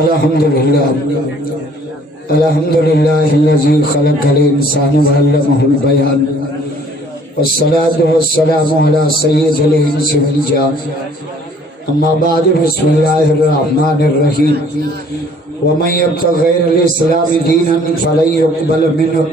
अल्हम्दुलिल्लाह अल्हम्दुलिल्लाहिल्लज़ी खलक़ल इंसान व अल्लमहुल बयान वस्सलातु वस्सलामु अला सय्यिदिल इंस वल जान अम्मा बाद बिस्मिल्लाहिर रहमानिर रहीम व मन यब्तगि गैरल इस्लाम दीनन फलन युक़बल मिन्हु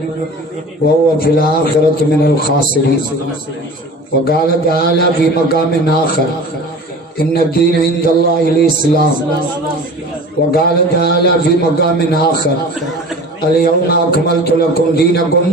व हुवा फिल आखिरति मिनल खासिरीन व क़ाल तआला फ़ी मक़ामिन आखर इन्न दीन इंदल्लाहिल इस्लाम व क़ाल तआला फ़ी मक़ामिन आखर अल-यौमा अकमलतु लकुम दीनकुम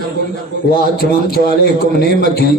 व अतममतु अलैकुम निअमती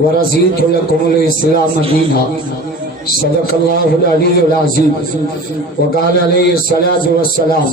व रज़ीतु लकुमुल इस्लाम दीना सदक़ल्लाहुल अलीयुल अज़ीम व क़ाल अलैहि सलातु वस्सलाम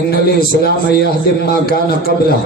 इन्नल इस्लाम यहदिम मा कान क़ब्लहु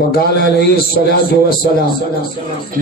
व क़ाल अलैहि सलातु वस्सलाम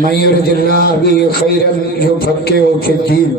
मन युरिदिल्लाहु बिही खैरन युफ़क़्क़िहु फ़िद्दीन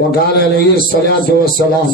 व क़ाल अलैहि सलातु वस्सलाम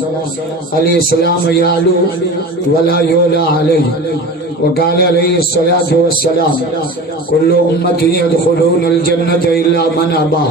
अल इस्लाम यालू वला युला अलैहि व क़ाल अलैहि सलातु वस्सलाम कुल्लु उम्मती यदखुलूनल जन्नत इल्ला मन अबा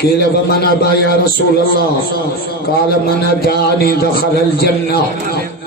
क़ील व मन अबा या रसूलल्लाह क़ाल मन अताअनी दखलल जन्नह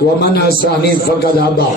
व मन असानी फ़क़द अबा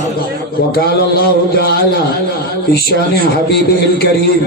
व क़ाल अल्लाहु तआला इशान हबीबिल करीम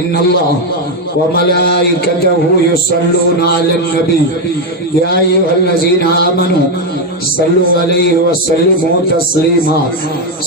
इन्नल्लाह व मलाइकतहु युसल्लूना अलन नबी या अय्युहल्लज़ीना आमनू सल्लु अलैहि व सल्लिमू तस्लीमा।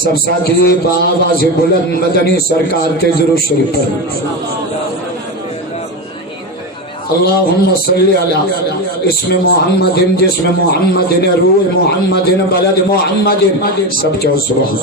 सब साथी बाआवाज़ बुलंद मदनी सरकार के दुरूद शरीफ पढ़ो। अल्लाहुम्मा सल्लि अला इस्म मुहम्मदिन जिस्म मुहम्मदिन रूह मुहम्मदिन बलद मुहम्मदिन सब चो सुभान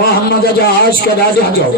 मोहम्मद जा आश का दादी जाओ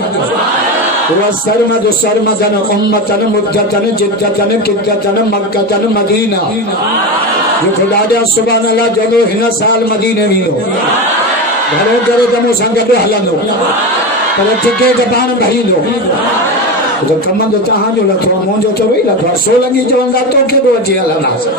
व सरमद सरमदन उम्मतन मुद्दतन जिद्दतन किद्दतन मक्कतन मदीना ये खुदा जा सुभान अल्लाह जदो हिन साल मदीने वींदो घरो घरो तमो संग बि हलंदो पर टिके जबान भईंदो तो कम जो तहां जो लथो मुंहिंजो तो वही लथो सो लगी चवंदा तो के दो अची हलंदासीं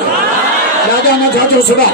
राजा न था जो सुबह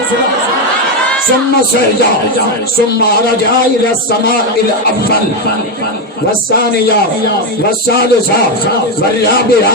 सुम्मा सहजा सुम्मा रजा इला समा इला अव्वल वस्सानिया वस्सालिसा वल्राबिया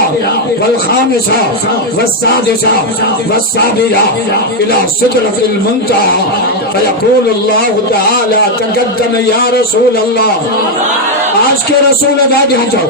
वल्खामिसा वस्सादिसा वस्साबिया इला सिदरतिल मुंतहा फयक़ूलु अल्लाहु तआला तक़द्दम या रसूल अल्लाह आज के रसूल अदा ध्यान जाओ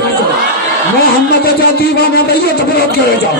मोहम्मद जा दीवाना बैयत विरोध करे जाओ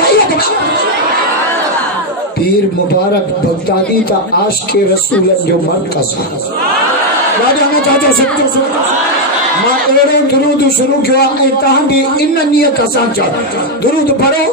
बैयत पीर मुबारक बगदादी ता आश के रसूल जो मरकज़ राजा ने चाचो सच्चो मां एड़े दुरूद शुरू किया ए तहां भी इन नियत सां चा दुरूद पढ़ो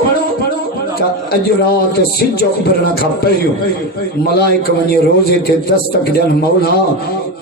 ता अज रात सिज उभरण खां पहिरियों मलाइक वने रोजे ते दस्तक ॾियनि मौला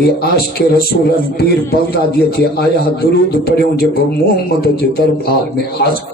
ये आश के रसूल पीर बगदादी ते आया दुरूद पढ़ियो जेको मोहम्मद जे दरबार में हाज़िर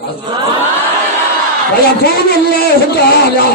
वयक़ूलु अल्लाहु तआला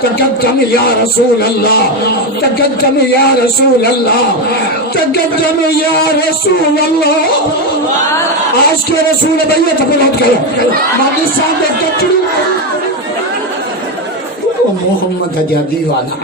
तक़द्दम या रसूल अल्लाह तक़द्दम या रसूल अल्लाह तक़द्दम या रसूल अल्लाह आज के रसूल बैयत बुलंद करो मानी साहब तकड़ी ओ मोहम्मद जा दीवाना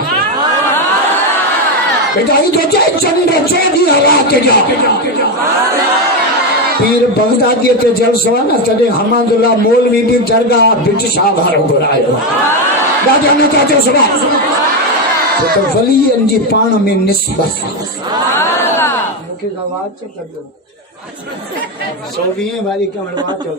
बेटा ये तो चाहे चंद्र चौधी रात जा पीर बगदादी ते जलसो न तडे हमादुल्लाह मौलवी भी दरगाह बिच शाह वारो घुरायो राजा ने चाचो सुबह तो वलियन जी पाण में निस्बत मुके आवाज चे कदो 120 वाली कमर बात हो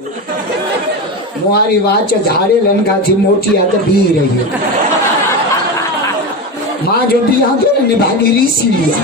मुहारी वाच झाड़े लनका थी मोटी आद भी रही है मां जो भी यहां तो निभागी रीसी लिया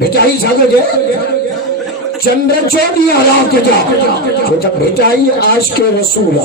बेटा ही सागो जे चंद्र चौधी रात जा तो बेटा ही आज के रसूल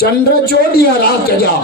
चंद्र चौधी रात जा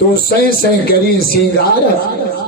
तो सह सह करी सिंगार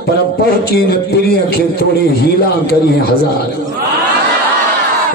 पर पहुंची न पीढ़ी के थोड़ी हीला करी हजार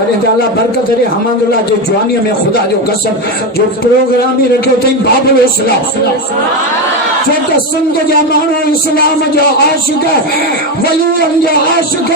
अल्लाह बरकत करे हमादुल्लाह जो जवानी में खुदा जो कसम जो प्रोग्राम ही रखे थे बाबुल इस्लाम जो तो सिंध जा मानो इस्लाम जो आशिक वलियन जो आशिक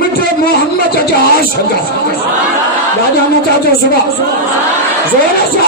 मिठे मोहम्मद जो आशिक राजा ने चाचो सुबह जोर से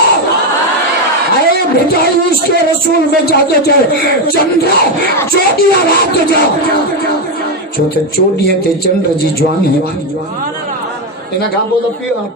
भिटाई उसके रसूल में जाते थे चंद्र चोटियां रात जा छो त चोटियां ते चंद्र जी जवानी है इन खां पोइ त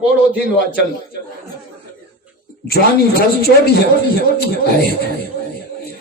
पोड़ो थींदो आहे चंद्र जवानी अथसि चोटी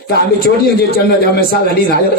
तव्हां चोटीअ जे चंड जा मिसाल ॾींदा आहियो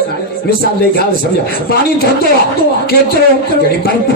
मिसाल ॾेई ॻाल्हि सम्झा पाणी थधो आहे केतिरो जहिड़ी बर्फ़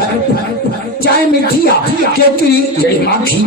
चांहि मिठी आहे केतिरी जहिड़ी माखी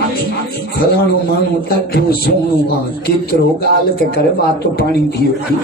फलाणो माण्हू ॾाढो सुहिणो आहे केतिरो ॻाल्हि त करे बातो पाणी थी वियो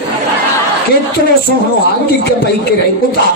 केतिरो सुहिणो आहे किक पई किरे उता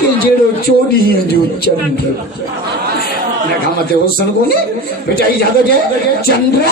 के जहिड़ो चोॾीअ जो चंड इन खां मथे हुस्न कोन्हे मिठाई जादो जे चंद्र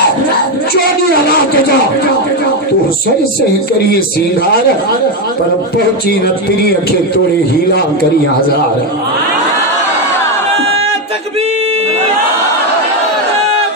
चोॾीअ रात जा तू सही सही करिए सिंगार पर पहुंची न प्रिय खे तोड़े हीला करी हजार तकबीर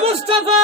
मुस्तफा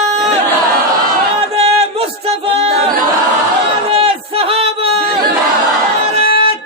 मुस्तफा सहाबा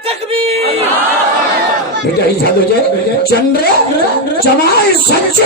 तकबीर मिठाई जादो जे चंद्र चमाए सच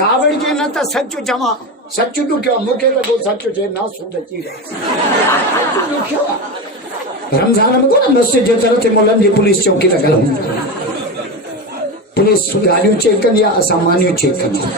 कावड़ के न त सच चमा सच तो क्या मुखे तो सच जे ना सुध ची रमजान में को मस्जिद जे तरह ते मोलन जी पुलिस चौकी लॻल पुलिस गाड़ियों चेक कंदी आहे असां मानियूं चेक कंदा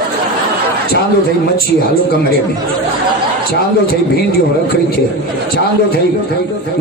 चांदो थई मच्छी हलो कमरे में चांदो थई भिंडियूं रखड़ी थे चांदो थई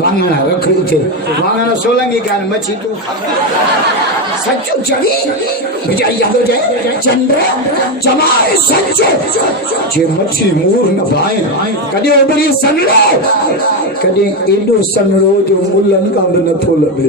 वांगण रखड़ी थे वांगण सोलंगी कान मच्छी तू सच चढ़ी विजय यादव जे चंद्र चमाए सच जे मच्छी मूर न भाए कदे उबरी सनड़ो कदे एडो सनड़ो जो मुलन का न थो लबे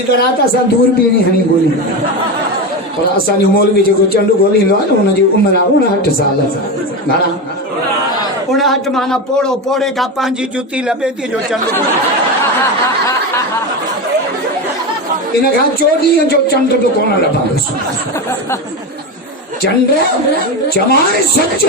इधर आता सा दूर भी नहीं हनी बोली पर असांजो मौलवी जेको चंडू ॻोल्हींदो आहे न हुनजी उमिरि आहे 59 साल घणा 59 माना पोड़ो पोड़े खां पंहिंजी जुती लबे थी जो चंडू इन खां 24 जो चंड बि कोन लभंदुसि चंद्र चमाए सच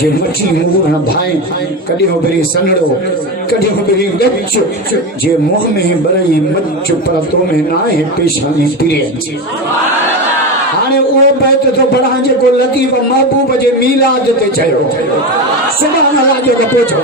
जे मच्छी मूर न भाए कॾहिं उभरी सनड़ो कॾहिं उभरी गच जे मुंह में बरई मच पर तो में ना है पेशानी पिरे हाणे उहो बैत थो पढ़ा जेको लतीफ़ महबूब जे मीलाद ते चयो सुभान अल्लाह जो पोछो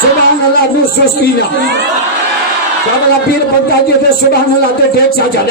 सुभान अल्लाह जो सुस्ती ना काबला पीर पत्ता जे ते सुभान अल्लाह ते टेक सा जा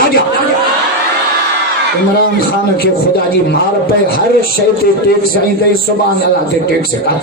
इमरान खान के खुदा जी मार पे हर शय ते टेक साईं दई सुभान अल्लाह ते टेक सका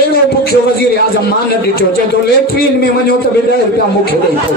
एड़ो मुख्य वजीर आजम मान ॾिठो जे तो लेट्रिन में वञो त 10 रुपया मुख्य ॾेई थो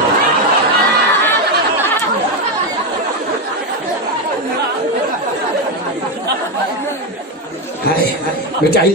बेचाई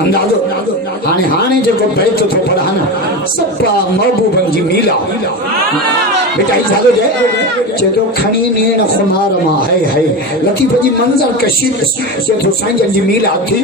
अंदाजो हाणे हाणे जेको बैत थो पढ़ा न सपा महबूबन जी मीला बेचाई सालो जे तो खणी नेण खुमार मा है लतीफ़ जी मंजर कशीफ जे तो सांजन जी मीला थी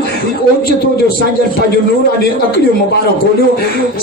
ओज तो जो सांजन पंहिंजो नूरानी अकड़ियो मुबारक खोलियो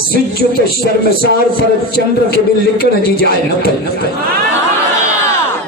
सिज ते शर्मसार पर चंद्र के भी लिकण जी जाइ न पई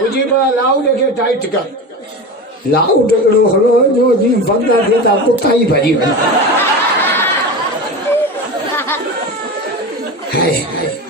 मुझी बा लाउ देखे टाइट कर लाउ डगड़ो हलो जो जी बंदा देता कुत्ता ही भरी बना है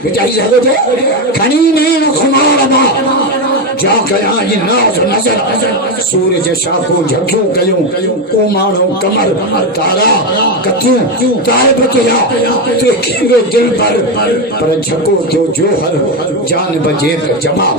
बेचाई जागो थे खनी नहीं खुमार मा जा कया जी नाज नजर सूरज शाखो झक्यो कयो को मानो कमर तारा कथियूं ताइब किया देखिए दिल पर झको जो जोहर जान बजे जमा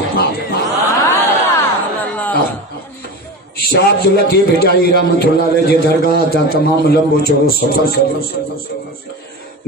शाह अब्दुल लतीफ भिटाई रहमतुल्लाह अलैह जे दरगाह ता तमाम लंबो चौड़ो सफर कयो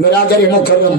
बिरादर मुकर्रम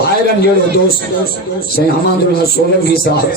भाईरन जेड़ो दोस्त सही हमादुल्लाह सोलंकी साहब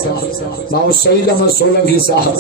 बाबू सईद अहमद सोलंकी साहब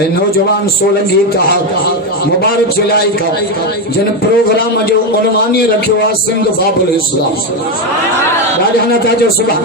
ए नौजवान सोलंकी तहत मुबारक जलाई का जिन प्रोग्राम जो उनवानी रखियो आ सिंध बाबुल इस्लाम राजाना ताजो सुभान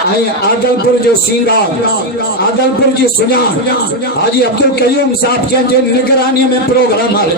आदलपुर जो सींगार आदलपुर जी सुञाण हाजी अब्दुल कयूम साहब जे निगरानी में प्रोग्राम हले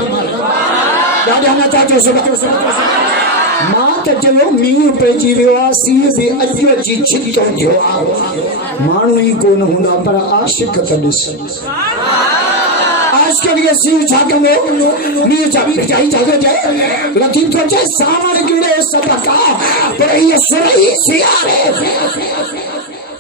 ॾाढा नथा चओ मां त चयो मींहुं पइजी वियो आहे सीउ बि अॼु अची छितो थियो आहे माण्हू ई कोन हूंदा पर आशिक त ॾिस आशिक खे सीउ छा कंदो मींहुं छा भिटाई छा थो चए लतीफ़ थो चए सावण कीड़े सबका पर इहे सुरही सियारे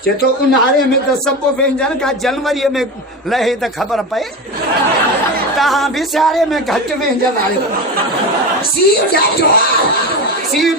जे तो उन्हारे में तो सब वेंजन का जनवरी में लहे त खबर पए तहां भी सियारे में घट में जलायो सीउ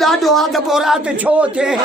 ॾाढो आहे त पोइ राति छो थिए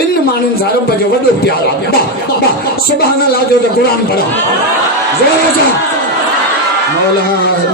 ॿिनि माण्हुनि सां रब जो वॾो प्यार आहे सुभाणे लाजो त क़ुर पढ़ो मौला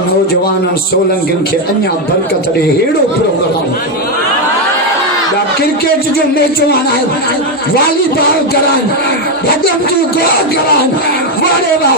नौजवाननि सोलंगियुनि खे अञा बरकत ॾे हेड़ो प्रोग्राम क्रिकेट जो मैच आहे वॉलीबॉल कराइनि भॼन जो गोल कराइनि वारे वाह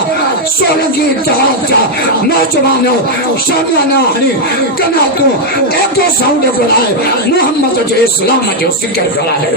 सोलंगी इतिहाद जा नौजवान शामियाना हणी कना तूं एॾो साउंड घुराए मोहम्मद जे इस्लाम जो ज़िक्र घुराए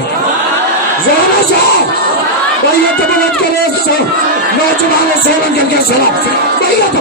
ज़ोर सां बैत मदद करे नौजवान सोलंगी खे सलाम बैत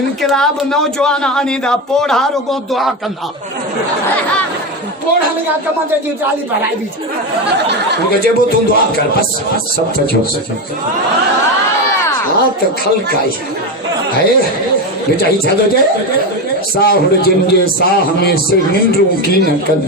इनकलाब नौजवान आणींदा पोढ़ा रुगो दुआ कंदा पोढ़ा लगा कमंदे जी ताली भराई दी उनके जेबो तू दुआ कर बस सब तो जो हाथ खलकाई है बेटा ही छा जे साहुड़ जिन जे साह में से निंद्रू की न कन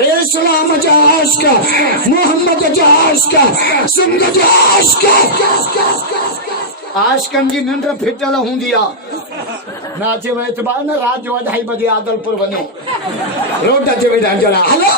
इस्लाम जा आशिक मोहम्मद जा आशिक सिंध जा आशिक आशिकन जी निंड फिटल हूंदी आ ना अचे वे एतबार न रात जो 2:30 बजे आदलपुर वञो रोड अचे वे जरा हेलो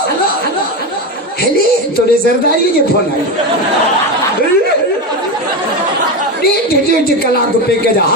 हेली तोरे सरदारी जे फोन आई डेढ़ कलाक पे के जा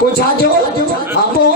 पूछा जो आपो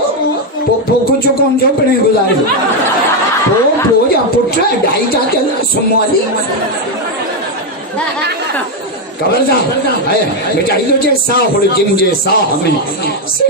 पो कुछ कोन जो पने गुजारे पो या पुत्र 2:30 जा चल सुमवाली खबरदार है बेटा इलो जे साहुड़ जिन जे साह में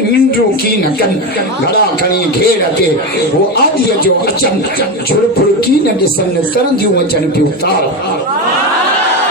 निंड्रू की न कन घड़ा खणी घेर के वो आदि जो अचन झुरफुर की न दिसन तरंदियूं अचन पियो तार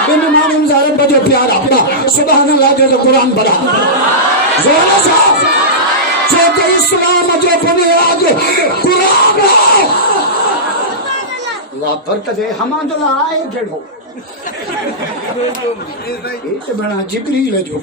बिन माण्हुनि सां रब जो प्यार अपना सुभान अल्लाह जो क़ुर पढ़ा ज़ोर सां छो त इस्लाम जो बुनियाद क़ुर अल्लाह बरकत दे हमादुल्लाह आए केड़ो एक बना जिब्रील जो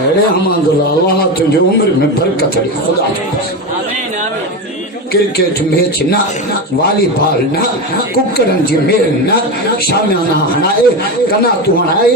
अरे हमादुल्लाह अल्लाह तुझे उम्र में बरकत दे खुदा आमीन आमीन क्रिकेट मैच ना वॉलीबॉल ना कुकरन जी मेल ना शामियाना हणाए कना तू हणाए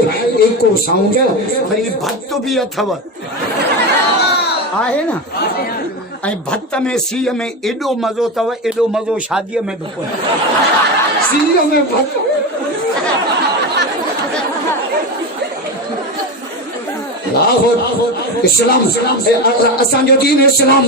एको साउंड वरी भक्त भी अथव आहे ना ऐं भक्त में सीह में एडो मजो तव एडो मजो शादी में भी कोन सीह में भक्त इस्लाम असांजो दीन इस्लाम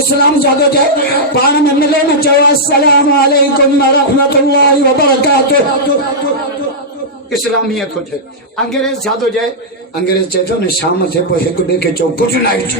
इस्लाम जादो जे पाण में मिले न चओ अस्सलाम वालेकुम व रहमतुल्लाहि व बरकातुहू इस्लामियत को थे अंग्रेज जादो जे अंग्रेज चे तो न शाम थे पो एक बे के चो गुड नाइट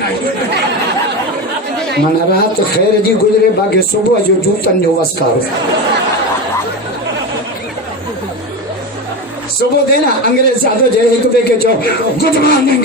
मन रात खैर जी गुजरे बाकी सुबह जो जूतन जो वस्कार सुबह देना अंग्रेज जादो जे एक बे के चो गुड मॉर्निंग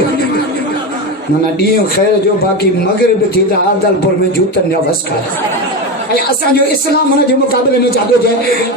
मना डी खैर जो बाकी मगरिब थी ता आदलपुर में जूतन जो वस्कार असा जो इस्लाम जे मुकाबले में चाहतो जे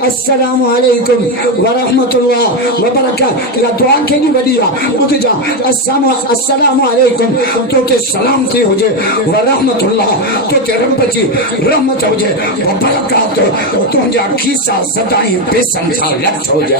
अस्सलाम वालेकुम व रहमतुल्लाह व बरकातुहू या दुआ के नी वडी आ उठ जा अस्सलाम वालेकुम तो के सलाम थी हो जे व रहमतुल्लाह तो के रब जी रहमत हो जे व बरकातुहू तो जा खीसा सदाई बेसन सा लट हो जे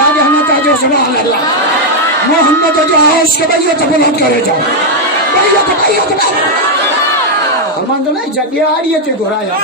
राजा हमारा जो सुभान अल्लाह मोहम्मद जो आश के भैया तो बुलंद करे जा भैया हमारे ना जगियारी चे घुराया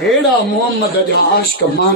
हेड़ा मोहम्मद जो आशिक मान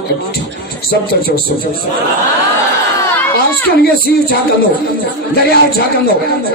सब तो जो आशिकन के सी छा कंदो दरिया छा कंदो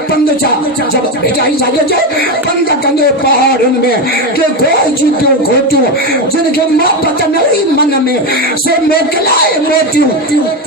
पंध छा जब भेटाई जागे जे पंध कंदे पहाड़न में के कोई जीतो खोटो जिनके मोहब्बत नहीं मन में से मोकलाए मोतियूं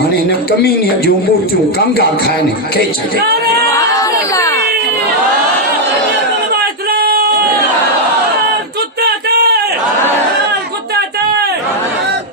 हने न कमीनी जो मोतियूं गंगा खाने के छे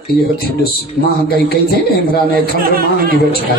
ये थिस महंगाई कई थे ने इमरान खंड महंगी बैठी है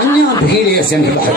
अन्या भीड़ से न बाहर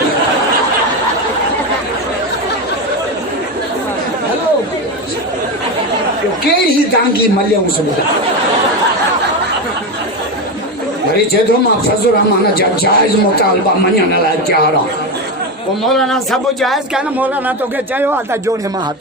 हेलो के ही दांगी मल्यों सब अरे जे तो मां फजल रहमान जा जायज मुतालबा मन्यन ला तैयार वो मौलाना सब जायज कहना मौलाना तो के चयो आता जोड़े में हाथ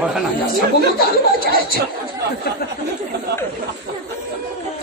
वरना जा सब मुतालबा चाहे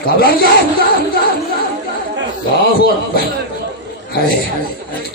खबरदार अल्लाहु अकबर है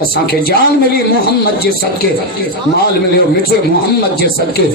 असांखे जान मिली मोहम्मद जे सदके माल मिलियो मिठे मोहम्मद जे सदके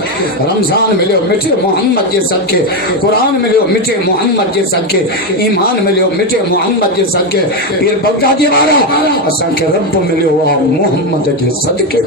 रमजान मिलियो मिठे मोहम्मद जे सदके कुरान मिलियो मिठे मोहम्मद जे सदके ईमान मिलियो मिठे मोहम्मद जे सदके पीर बगदादी वारा असांखे रब मिलियो आहे मोहम्मद जे सदके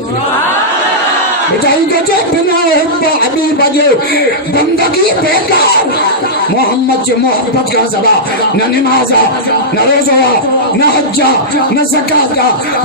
बिचाई कहते बिना हुब्बा हबीब जे बंदगी बेकार मोहम्मद जे मोहब्बत का सवा न नमाज न रोजा न हज न ज़कात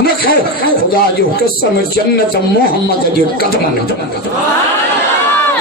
न खैर खुदा जो कसम जन्नत मोहम्मद जे कदम में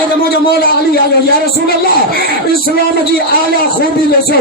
तो मुझे मौला अली आलो या रसूल अल्लाह इस्लाम जी आला खूबी दसो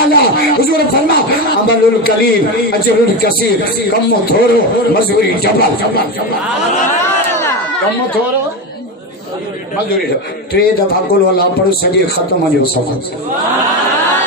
आला हुजूर फरमा अमलुल कलील अजरुल कसीर कम थोरो मजूरी जबल कम थोरो मजूरी टे दफा कुल वाला पढ़ सजे खत्म जो सवाब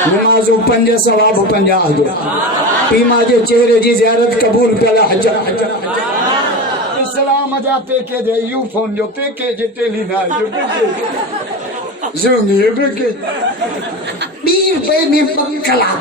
नमाज 5 सवाब 50 जो पीमा जे चेहरे जी ज़ियारत कबूल पला हज इस्लाम जा पेके दे यू फोन जो पेके जे टेलीना जो पेके ज़ूमी पेके 20 रुपए में बकला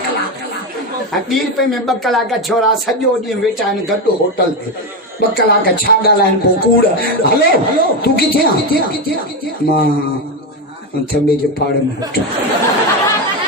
20 रुपए में बकला का छोरा सजो दी वेठा इन गटो होटल पे बकला का छा गालाइन पो कूड़ हेलो तू किथे आ मां थंबे जे पाड़ में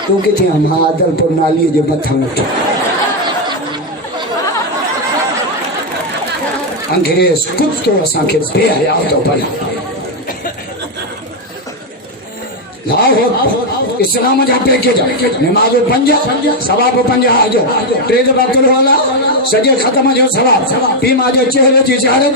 तू किथे आ मां आदलपुर नाली जे मथा में अंग्रेज कुत्तो असांखे बेहया तो बना इस्लाम जा पेके जा नमाज 5 सवाब 50 हज टे दफा करो वाला सजे खत्म जो सवाब पीमा जो चेहरे जी ज़ियारत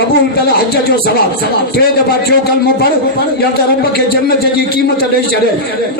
कबूल पल हज जो सवाब टे दफा जो कलमो पढ़ या त रब के जन्नत जी कीमत दे छड़े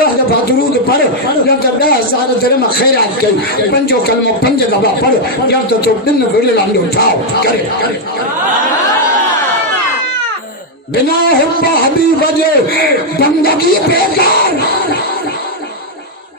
10 दफा दुरूद पढ़ या त 10,000 दिरहम खैरात कई पंजो कलमो 5 दफा पढ़ या त तो दिन विरला में उठाओ करे बिना हुब्बा हबीब जे बंदगी बेकार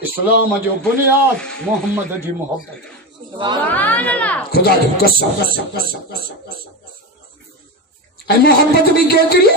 इस्लाम जो बुनियाद मोहम्मद जी मोहब्बत सुभान अल्लाह खुदा की कसम ऐ मोहब्बत भी केतरी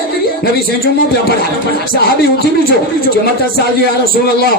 नबी से जुम्मा पे पढ़ा साहबी उठी भी जो मत साजी या रसूल अल्लाह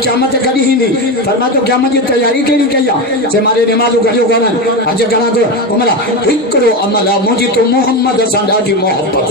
क़यामत कदी ही नहीं फरमा तो क़यामत की तैयारी केड़ी कया से मारे नमाज करियो करन अज करा तो उमला हिकड़ो अमल मुजी तो मोहम्मद सा ॾाढी मोहब्बत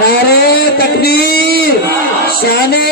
नारे तकबीर शाने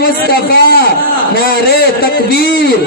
मुस्तफा नारे तकबीर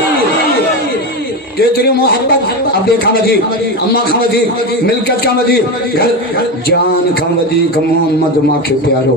केतरी मोहब्बत अबे खामदी अम्मा खामदी मिलकत खामदी घर जान खामदी मोहम्मद मां के प्यारो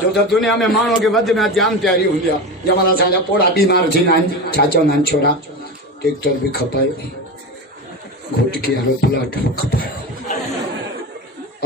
जो तो दुनिया में मानो के वध में जान प्यारी हुंदिया जमाना साजा पोड़ा बीमार थी ना चाचा नान छोरा ट्रैक्टर भी खपाए घोट के हरो प्लाट खपाए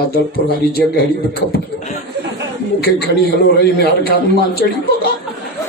आदलपुर वाली जगह भी खपाए मुखे खड़ी हलो रही में हर कान मान चढ़ी पगा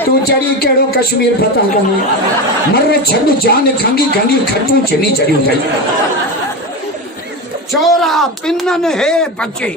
तू चढ़ी केड़ो कश्मीर फतह करनी मर छद जान खंगी खंगी खटू चनी चढ़ी गई चोरा पिन्नन है बच्चे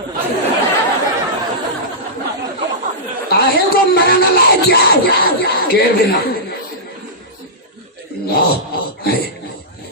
आहे को मरण लाए क्या केर बिना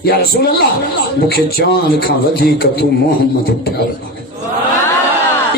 या रसूल अल्लाह मुखे जान का वधिक तू मोहम्मद प्यार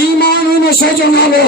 ईमान में सजो नालो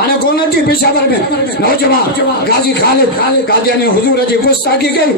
आने कौन थी पेशावर में नौजवान गाजी खालिद गाजियानी हुजूर जी गुस्ताखी गई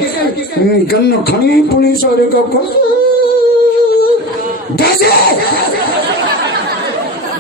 गन खणी पुलिस वाले का दसे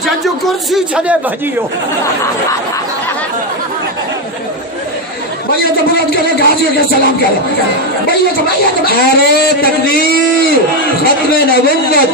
जज कुर्सी छड़े भजियो भैया तो बात करे गाजी के सलाम करे भैया तो अरे तकबीर खत्म नबुव्वत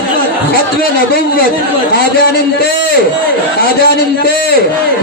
आजानिंते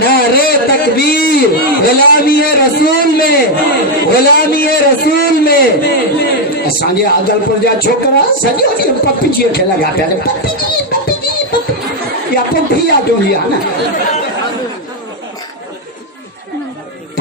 नारे तकबीर गुलामी रसूल में असांजे आदलपुर जा छोकरा सॼो ॾींहुं पपी जी खे लॻा पिया पपी या पपी आ जोलिया ना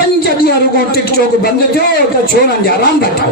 5 ॾींहं रुगो टिकटॉक बंदि थियो त छोरनि जा राम बटा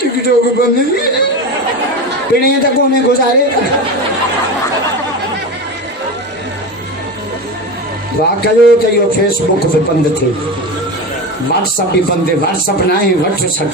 टिकटॉक बंदि पिणे त कोने गुज़ारे वाकई तो यो फेसबुक पे बंद थे व्हाट्सएप भी बंद है व्हाट्सएप ना ही व्हाट्सएप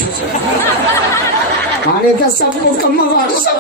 हाणे तो सब कम व्हाट्सएप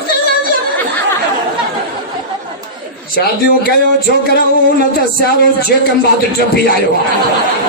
शादियों कयो छोकरा न त सारो जेकम बात टपी आयो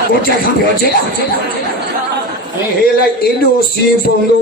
कोटे खां पियो अचे हेला एडो सी पवंदो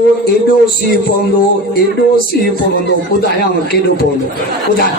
ॿुधायां केॾो पवंदो ॿुधाए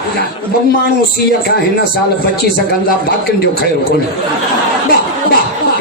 ॿ माण्हू सीअ खां हिन साल बची सघंदा बाक़ियुनि जो ख़ैरु कोन्हे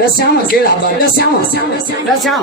ॾसांव कहिड़ा ॾसांव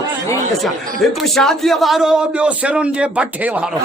हिकु शादीअ वारो ॿियो सिरुनि जे भठे वारो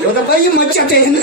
जो त ॿई मच ते हिन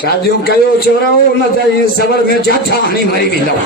शादियूं कयो छोराओ न त सबर में जाठा हणी मरी वेंदव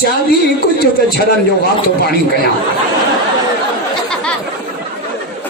शादी कुझु त छड़नि जो वातो पाणी कयां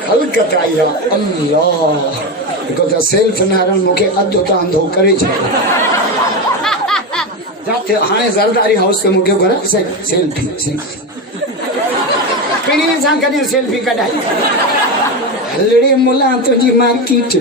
हलकत आई आहे अल्लाह हिकु त सेल्फ नारायण मूंखे अधु त अंधो करे छॾियो जाते हाणे ज़रदारी हाउस ते मूंखे घुराए सेल्फी पिणीअ सां कॾहिं सेल्फी कढाई हलड़े मुला तुंहिंजी मार्केट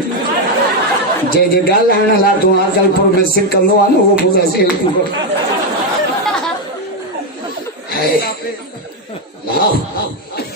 जंहिंजे ॻाल्हाइण लाइ तूं आदलपुर में सिकंदो आहे न उहो ॿुधाए सेल्फी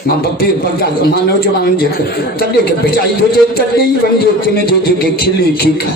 मां बपीर पगा मां नौजवान जे तॾहिं खे भिजाई हुजे तॾहिं ई वञिजो तिने जो जेके खिली खीका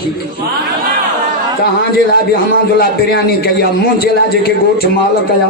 तव्हांजे लाइ बि हमादुल्ला बिरयानी कई आहे मुंहिंजे लाइ जेके ॻोठ माल कया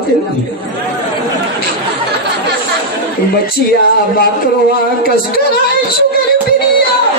बचिया बाकरो आहे कस्टर आहे शुगर फ्री आहे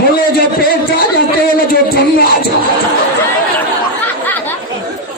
मुले जो पेट जो तेल जो ठंडा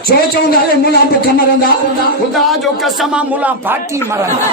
जो चवंदा मुला बुख मरंदा ख़ुदा जो कसम आहे मुला फाटी मरंदा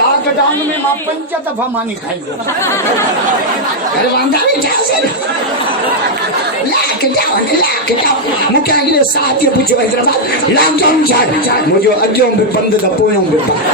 लॉकडाउन में मां 5 दफ़ा मानी खाई मूंखे अॻिले साथीअ पुछियो हैदराबाद लॉकडाउन छा मुंहिंजो अॻियों बि बंदि त पोयों बि बंदि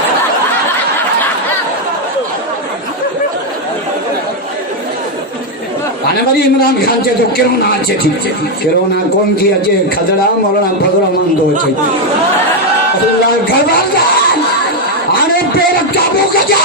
हाणे वरी इमरान खान चए थो किरोना अचे थी किरोना कोन थी अचे खदड़ा मौलाना फज़ुर रहमान थो अचे हाणे पेर काबू कजो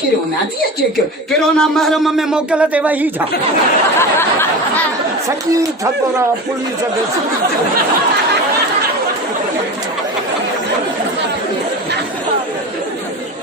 किरोना थी अचे किरोना महरम में मोकल ते वही था सची थपोरा पुलिस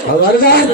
खबरदार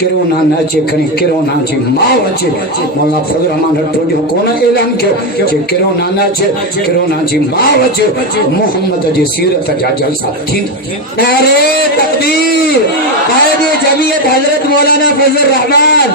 किरोना न अचे खणी किरोना जी माउ अचे मौलाना फज़ुर रहमान रटो जो कोन ऐलान कयो जे किरोना न अचे किरोना जी माउ अचे मोहम्मद जी सीरत जा जलसा थींदा नारे तकबीर कायदे जमीयत हजरत मौलाना फज़ुर रहमान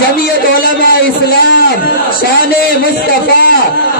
जमीयत उलमा इस्लाम शान मुस्तफा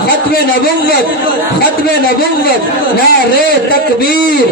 खत्म नबुव्वत नारे तकबीर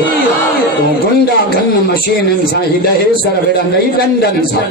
तो गुंडा गन मशीन सा हिदहे सर वेड़ंदई डंडन सा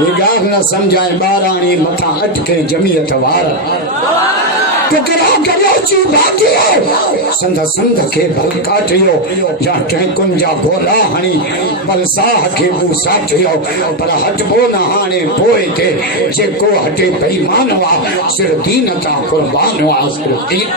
ये गाह न समझाए बाराणी मथा अटके जमीयत वार टुकड़ा करियो ची भागियो संध के भल काटियो या टैकुन जा गोला हणी बलसाह के बू साटियो पर हटबो न हाणे पोए ते जेको हटे बेईमान वा सिर दीन ता कुर्बान वा सिर दीन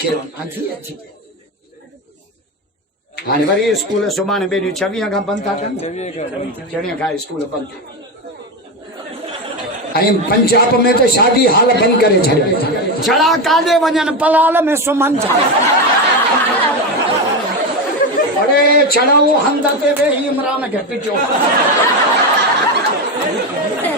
किरण आधी हाणे वरी स्कूल सुभाणे ॿिए ॾींहुं 26 खां बंदि था कनि 26 खां स्कूल बंदि ऐं पंजाब में त शादी हाल बंदि करे छॾियो छड़ा काॾे वञनि पलाल में सुम्हनि था अरे छड़ा वो हंध ते वेही इमरान खे पिटियो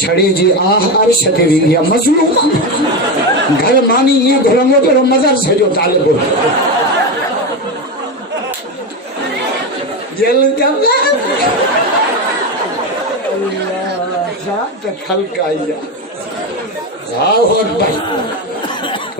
छड़े जी आह अर्श ते वेंदी आहे मज़लूम घर मानी ईअं घुरंदो कहिड़ो मदरसे जो तालिब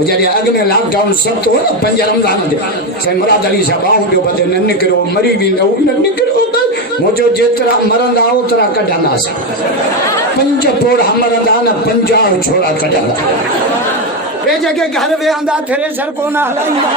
जॾहिं अॻ में लॉकडाउन सख़्त हो न 5 रमज़ान ते साईं मुराद अली साहब ॿाहूं ॿियो पते न निकिरो मरी वेंदो न निकिरो मुंहिंजो जेतिरा मरंदा ओतिरा कढंदासीं 5 पोड़ा मरंदा न 50 छोड़ा कढंदा वे जेके घर वेहंदा थ्रेसर कोन हलाईंदा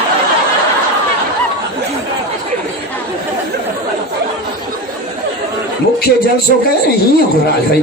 मुख्य जलसो कयो हीअं घुरायो भई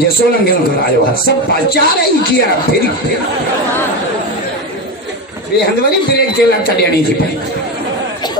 जे सोलंगियुनि घुरायो आहे सभु चार ई कीअं फिरी ये हंध वरी ब्रेक ते लट ॾियणी थी पई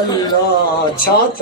अल्लाह छा त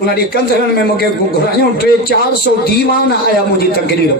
उन्हनि कंधरनि में मूंखे घुरायूं 300-400 दीवान आया मुंहिंजी तकरीर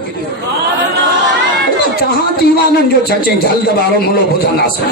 तव्हां दीवाननि जो छा चई हल दॿारो मुलो ॿुधंदासीं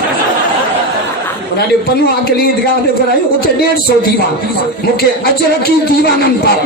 उन्हनि पनो अकेली ईदगाह में करायूं उते 150 दीवान मूंखे अजर की दीवाननि पर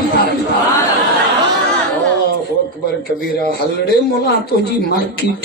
अकबर कबीरा हलड़े मुला तुंहिंजी मार्केट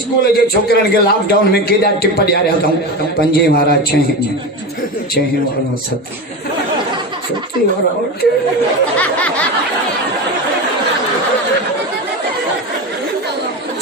स्कूल जे छोकरनि खे लॉकडाउन में केॾा टिप ॾियारिया अथऊं 5 वारा 6 वारा 7 वारा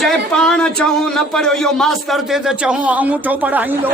चाहे पाण चऊं न पढ़ियो इहो मास्तर ते त चऊं अंगूठो पढ़ाईंदो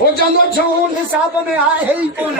हो चवंदो चऊं निसाब में आहे ई कोन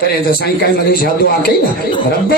तॾहिं त साईं काई मरी शादो आहे कई न रब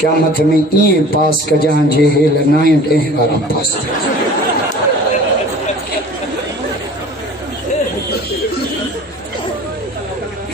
क़यामत में ईअं पास कजां जे हेल 9-10 वारा पास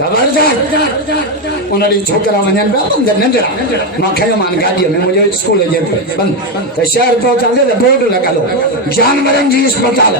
ख़बरदार उन ॾींहुं छोकिरा वञनि पिया अंदरि नंढड़ा मां खयो मान गाॾीअ में मुंहिंजे स्कूल जे बंदि त शहर पहुचांदे त बोर्ड लॻल हो जानवरनि जी अस्पताल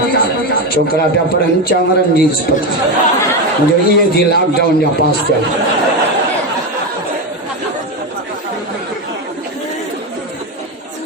छोकिरा पिया पढ़नि चांवरनि जी अस्पताल मुंहिंजो इहे थी लॉकडाउन जा पास थिया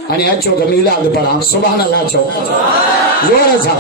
हाणे अचो त मीलाद पढ़ां सुभाणे अलाह चओ ज़ोर सां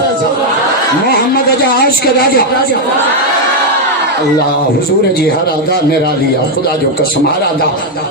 मोहम्मद जा आशिक़ राजा अल्लाह हुजूर जी हर अदा निराली आहे ख़ुदा जो कसम हर अदा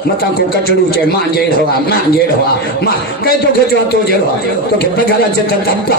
मथां को कचड़ू चए मां जहिड़ो आहे मां जहिड़ो आहे मां कंहिं तोखे चओ तो जहिड़ो आहे तोखे पघर अचे त धपा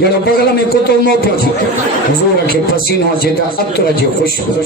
जहिड़ो बगल में कुतो मोपियो थी हुजूर खे पसीनो अचे त अतर जी ख़ुशबू तूं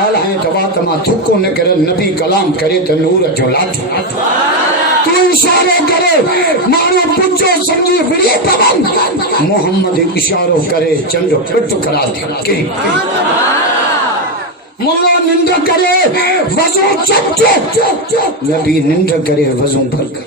ॻाल्हाए त वात मां थुको न करे नबी कलाम करे त नूर जो लाठो तू इशारो करे मारो पुछो समझी विड़ी पवन मोहम्मद इशारो करे चंद पिट करा दे मुल्ला निंद करे वजू चुप नबी निंद करे वजू भर कर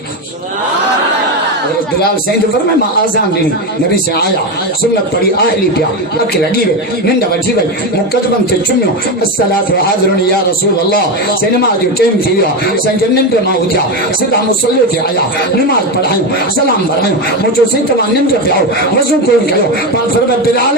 बिलाल साईं तो फरमाए मां आज़ान ॾिनी नबी से आया सुन्नत पढ़ी आहली पिया अख लगी वे निंड वठी वई मुकदमन ते चुमियो अस्सलातु हाज़िरुन या रसूल अल्लाह से नमाज जो टाइम थी वियो साईं जो निंड मां उथिया सिधा मुसल्ले ते आया नमाज पढ़ायूं सलाम भरायूं मुंहिंजो साईं तव्हां निंड पिया वज़ू कोन कयो पाण फरमाए बिलाल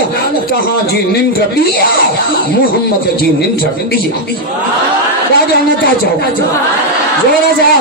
तव्हां जी निंड ॿी आहे मुहम्मद जी निंड ॿी आहे राजा न था चओ जोर सां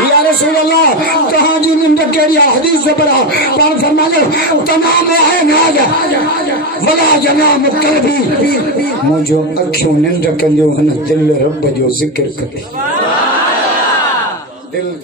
या रसूल अल्लाह तहां जी निंड केड़ी हदीस पढ़ा पाण फरमायो तमाम है नाज वला जनाम कल्बी मुझो अखियों निंड कंदियो हन दिल रब जो जिक्र करे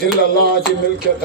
दिल अल्लाह जी मिल्कियत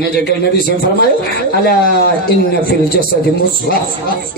ने जगह नबी से फरमायो अला इन फिल जसद मुस्ग़ा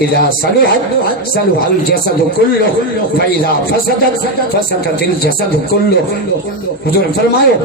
इदा सलुहत सलुह अल जसद कुल्लु व इदा फसदत फसदत अल जसद कुल्लु हुजूर फरमायो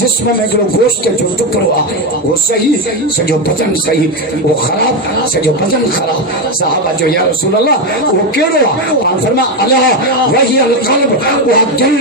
जिस्म में जो गोश्त जो टुकड़ो आहे वो सही सजो बदन सही वो खराब सजो बदन खराब साहबा जो या रसूल अल्लाह वो केड़ो आहे पाण फरमा अला वही अल क़ल्ब व दिल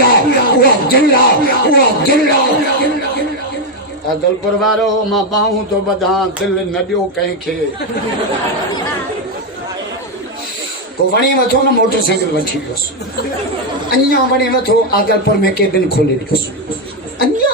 अदलपुर वारो मां बाहूं तो बधा दिल न ॾियो कंहिंखे को वणी वठो न मोटरसाइकिल वठी वियोसि अञा वणी वठो आदलपुर में केबिन खोले ॾियोसि अञा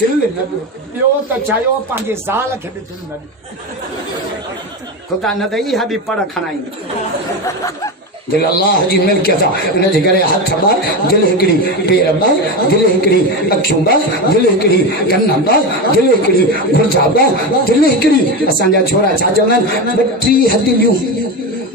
दिल न ॾियो त चाहियो पंहिंजे ज़ाल खे बि दिल न ॾियो ख़ुदा न त इहा बि पढ़ खणाईंदी दिल अल्लाह जी मिल्कियत इन जे करे हथ बा दिल हिकड़ी पेर बा दिल हिकड़ी अखियूं बा दिल हिकड़ी कन बा दिल हिकड़ी घुर्जा बा दिल हिकड़ी असांजा छोरा छा चवंदा आहिनि 32 हथलियूं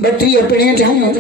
32 पिणे ठाहियूं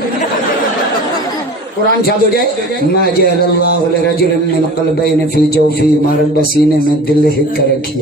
कुरान छा थो चए मा जअल अल्लाहु लिरजुलिन मिन क़ल्बैन फी जौफी मरद सीने में दिल हिक रखी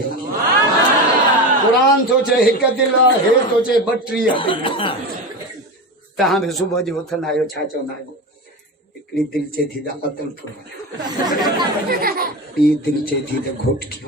कुरान थो चए हिक दिल हे थो चए 32 हथलियूं तहां भी सुबह जो उथंदा आहियो छा चवंदा आहियो हिकिड़ी दिल चए थी त अदलपुर ॿी दिल चए थी त घोटकी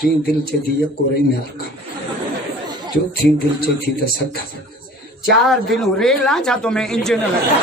टी दिल चए थी यको रैनार चौथी दिल चए थी त सख 4 दिलूं रेला छा तो में इंजन लगा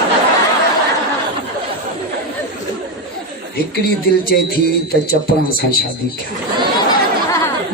हिकिड़ी दिल चए थी त चपड़ा सां शादी कया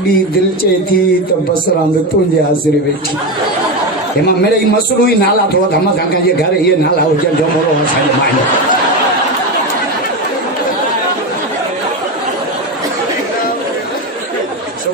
ॿी दिल चए थी त बसरा में तुंहिंजे हाज़िर वेठी हेमा मेरे मसरू ही नाला थो धम धम ये घर ये नाला हुजन जो मोरो असांजे माइनो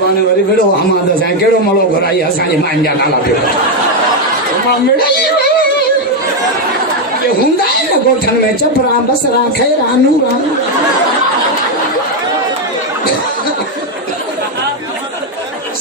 माने वरी बेड़ो हमाद सां केड़ो मलो घुराई असांजे माइन जा नाला पियो मां मिड़ई ये हुंदा है न गोठन में चपरा बसरा खैरा नूरा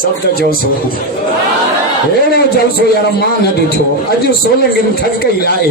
सब तो जोसो हेड़ो जलसो यार मां न ॾिठो अॼु सोलंगिन थकई आहे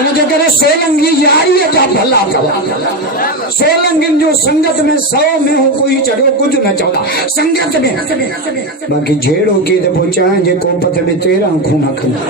उनजे करे सोलंगी यारीअ जा भला अथव सोलंगिन जो संगत में 100 में हू कोई चढ़ो कुछ न चवंदा संगत में बाक़ी जहिड़ो की त पोइ चांहि जे कोप ते 13 खून खंदा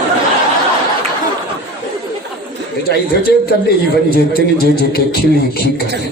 बेटा थो चए तॾहिं ई वञिजे तिन जे जेके खिली खी करे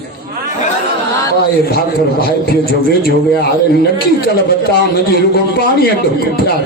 पाए भाकर भाई पियो जो वेझो विया हाणे नकी तलब ताम जी रुगो पाणी ॾुक प्यार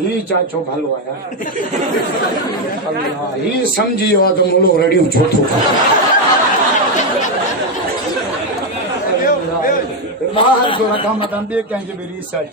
ही चाचो भलो आया अल्लाह ही समझी वियो आहे त मुलो रड़ियूं छो थो बाहर जो रखा मतां ॿिए कंहिंखे बि रिसर्च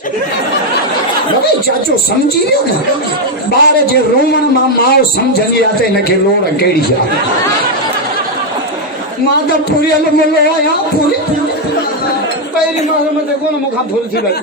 लॻे चाचो समझी वियो न ॿार जे रोवण मां माउ समझंदी आहे त हिनखे लोड़ कहिड़ी आहे मां त फुरियल मुलो आहियां पहिरीं मां मथे कोन मूंखां फुल थी वई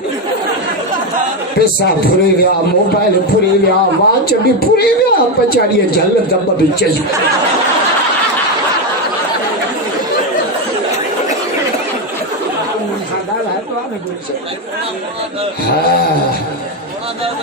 पैसा फुरे विया मोबाइल फुरे विया वाच बि फुरे विया पचाड़ीअ जल दॿ बि चई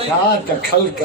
क्या ख़ल्क़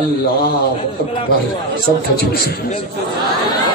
अल्लाह अकबर सब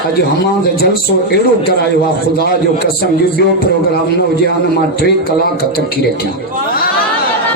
अॼु हमाद जलसो अहिड़ो करायो आहे ख़ुदा जो कसम जी ॿियो प्रोग्राम न हुजे हाणे मां 3 कलाक तकी रखिया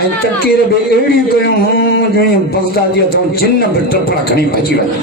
ऐं तकीर बि अहिड़ी कयूं जीअं बगदादी अथव जिन बि टपड़ा खणी भॼी वञनि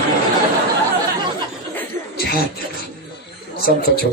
छा सब तो छो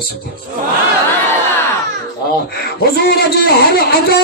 हुजूर जी हर अदा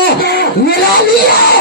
निराली आहे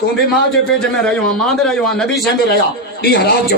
तू भी मां जे पेट में रहियो आहे मां बि रहियो आहे नबी सां बि रहिया ॾींहुं राति जो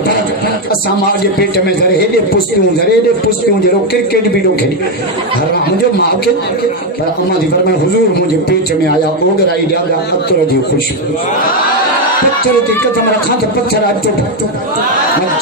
असां मां जे पेट में धरे हेॾे पुछियूं जहिड़ो क्रिकेट बि ॾो खेॾी हराम जो माउ खे पर अम्मा जी फरमाए हुजूर मुंहिंजे पेट में आया ओगराई ॾाढा अतर जी ख़ुशबू पत्थर ते कदम रखां त पत्थर अचो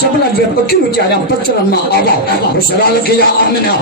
चपला जे पखियूं चारिया पत्थरनि मां आवाज़ बुशराल खे या आमिना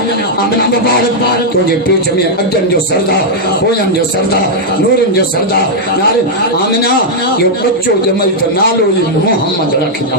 आमिना मुबारक तुंहिंजे पेट में अजन जो सरदार पोयन जो सरदार नूरन जो सरदार नारे आमिना यो बच्चो जमल त नालो ई मोहम्मद रखियो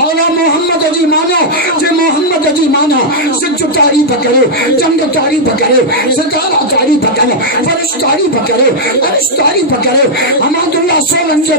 मौला मोहम्मद जी माना जे मोहम्मद जी माना सच तारीफ करो चंद तारीफ करो सितारा तारीफ करो फरिश तारीफ करो अर्श तारीफ करो हमादुल्लाह सोलन जो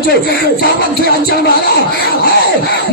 दावत थे अचण वाला है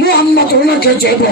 मोहम्मद उनके चइबो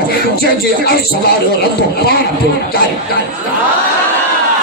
जे अर्श वारो रब पाण पे तारीफ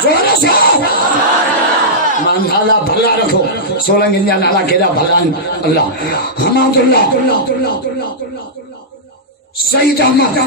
जोर से मान नाला भला रखो सोलंगिन जा नाला केड़ा भला अल्लाह हमादुल्लाह सईद अहमद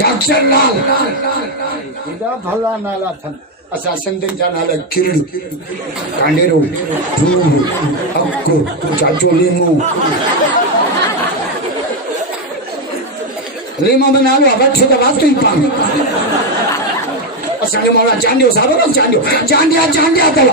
डॉक्टर लाल केड़ा भला नाला थन असा सिंधिन जा नाला किरण कांडेरो धूम अक्को चाचो लीमो लीमो में नालो वठ त बात ही पान असांजो मौला चांडियो साहब न चांडिया अथव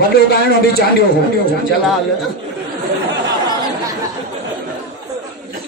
वॾो ॻाइणो बि चांडियो हो जलाल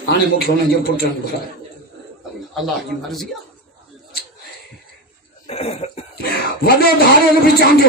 हाणे मूंखे हुननि जो पुटनि घुरायो अल्लाह जी मर्ज़ी आहे वॾो धारियल बि चांडियो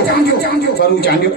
करूं चांडियो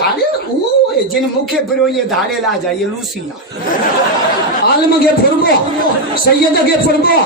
धारियल उहो जिन मूंखे फिरियो इहे धारियल आहे जा इहे लूसी आहे आलम खे फिरबो सैयद खे फिरबो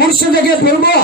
मुर्शिद खे फिरबो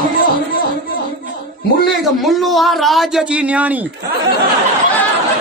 मुल्लो आहे राज जी न्याणी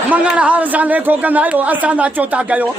मंगण हार सां लेखो कंदा आहियो असां था चोता कयो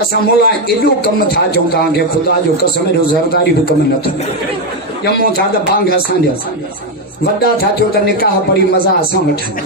असां मोला एॾो कमु था चऊं तव्हांखे ख़ुदा जो कसम एॾो ज़रदारी बि कमु नथो ॼमो था त भांग असां ॾियो वॾा था थियो त निकाह पढ़ी मज़ा असां वठनि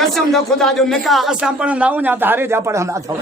कसम न ख़ुदा जो निकाह असां पढ़ंदा आहियूं या धारे जा पढ़ंदा अथव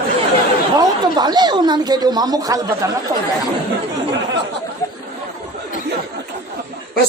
बहुत भले उन्हनि खे ॾियो मां मुखालफ़त न थो कयां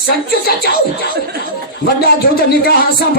सच था चऊं वॾा थियो त निकाह असां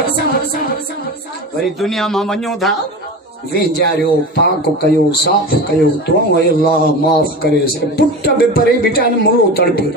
वरी दुनिया मां वञो था वेंजारियो पाक कयो साफ़ कयो दुआऊं अल्लाह माफ़ करे पुट बि परे बीठा आहिनि मुलो तड़पी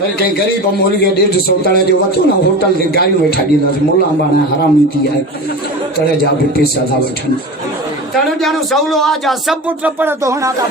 वरी कंहिं ग़रीब मोली खे 150 तड़े जो वठो न होटल ते गाड़ियूं वेठा ॾींदासीं मुला बाणा हरामी थी आहे तड़े जा बि पैसा था वठनि तण जानो सवलो आ जा सब पुट पड़ तो होना था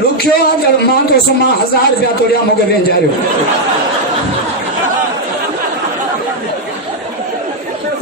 रुखियो अगर मां तो समा 1000 रुपया तोड़िया मगे वे जा रहे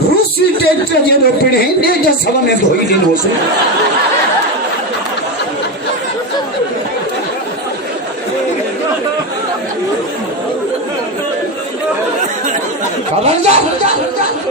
रूसी ट्रैक्टर जे दो पिणे ने जे सब में धोई दिन हो से खबरदार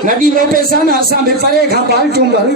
नबी लो पैसा ना असा भी परे खा पाल्टू भर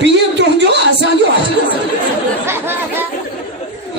पिए तुम जो असा जो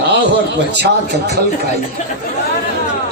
आहो बच्चा खल काई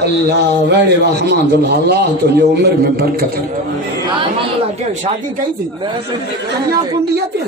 अल्लाह वेड़े रहमतुल्लाह अल्लाह तो जो उम्र में बरकत है मामला के शादी कही थी कन्या कुंडिया थी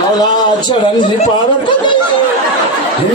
मौला चढ़न की पारत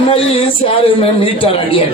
नई सारे में मीटर अड़िया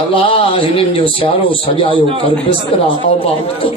अल्लाह हिनन जो सारो सजायो कर बिस्तरा आबाद कर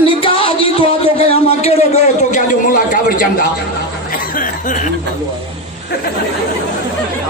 निकाह जी दुआ तो कया मां केड़ो दो तो क्या जो मुलाकात चंदा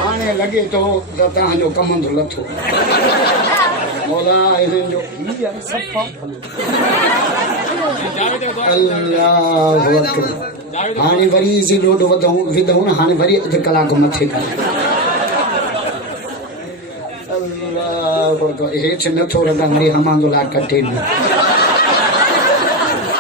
आने लगे तो दता जो कमंद लथो मौला हिनन जो अल्लाह अकबर हाने वरी जी रोड वदऊ विदऊ न हाने वरी अध कलाक मथे कर हेठ नथो रगा मरी हमांदुला कटे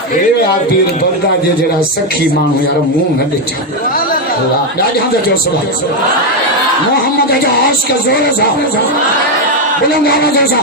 हे आतीर बरदा जे जड़ा सखी मानू यार मुंह न दिखा अल्लाह ॾाढा त जो सुभान मोहम्मद जा आशिक जोर सा बुलंद आवाज सा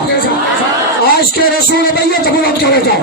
आशिक रसूल बैयत बुलंद करे था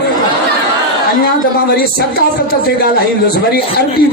अन्या तमा वरी सकाफत ते ॻाल्हाई वरी अरबी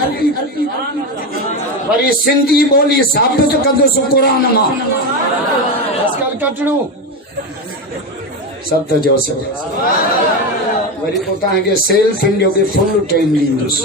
वरी सिंधी ॿोली साबित कंदुसि क़ुरान मां कटड़ू सत जो से वरी को के सेल्फ इंडियो के फुल टाइम लींदुस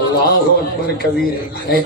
अल्लाहु अकबर कबीर है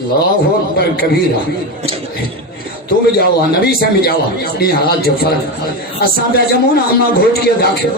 अल्लाहु अकबर कबीर तू भी जावा नबी से भी जावा नी हाथ जो फर्क असा पे जमो ना अम्मा घोट के दाखे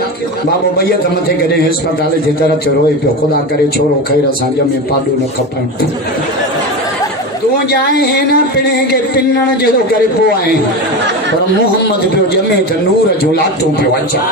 बाबू भैया त मथे करे अस्पताल जे तरह ते रोए पियो खुदा करे छोरो खैर असा जमे पाडू न खपन तू जाए है ना पिणे के पिन्नण जेरो करे पो आए पर मोहम्मद पियो जमे त नूर जो लाटो पियो अचा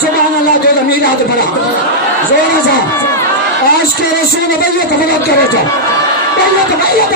सुभान अल्लाह जो मीरात भरा जोर से आज के रसूल भैया त मदद करे तो भैया त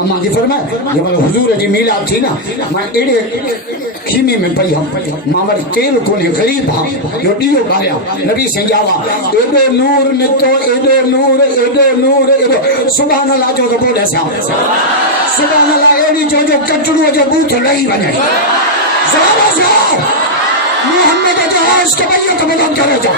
अम्मा जी फरमाए जब हुजूर जी मिलाद थी ना मैं एड़े खीमे में पई हम मावर तेल कोने गरीब हां जो दियो बारिया नबी से जावा एडो नूर नितो एडो नूर एडो सुभान अल्लाह जो बोले सा सुभान अल्लाह एड़ी जो कटड़ो जो बूथ नहीं बने ज़रा सा मोहम्मद जो आज के भैया को मदद करे जा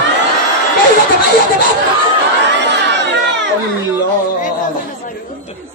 भैया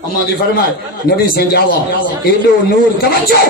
अम्मा जी फरमाए नबी से जावा एडो नूर तवज्जो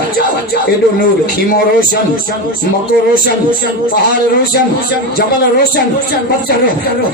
एडो नूर खीमो रोशन मको रोशन पहाड़ रोशन जबल रोशन पत्थर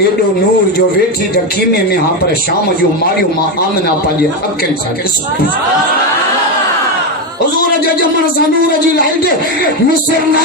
एडो नूर जो वेठी त खीमे में हां पर शाम जो मारियो मां आमना पाजे अकन सा हुजूर जे जमन सा नूर जी लाइट मिसरना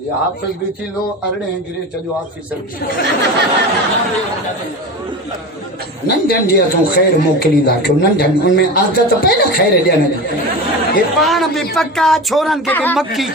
ये हाफिज भी थी लो अरड़े गिरे चजो ऑफिसर नंढन जी तो खैर मोकली दा क्यों नंढन उनमें आदत पहले खैर देने ये पान भी पक्का छोरन के मक्खी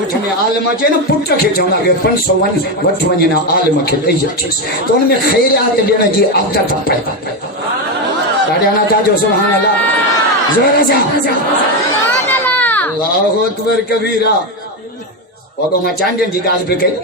उठने आलम जे न पुट के चवंदा के 500 वठ वञना आलम के ॾेई अचीस तो उनमें खैरियत ॾियण जी आदत पए ॾाढा ना ताजो सुभान अल्लाह जोर से सुभान अल्लाह अल्लाहु अकबर कबीरा वो मां चांदन जी गाल पे कई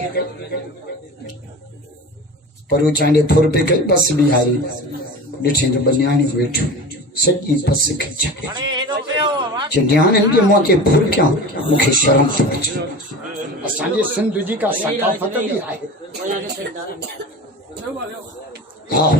पर वो चांदे फुर पे कई बस बिहारी ॾिठे जो बनियानी वेठो सच्ची बस खिच ध्यान इनके मोते भूल क्या मुखे शर्म थी अचे असांजे सिंध जी का सकाफत भी है हाँ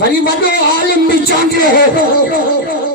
वरी वडो आलिम भी चांडियो हो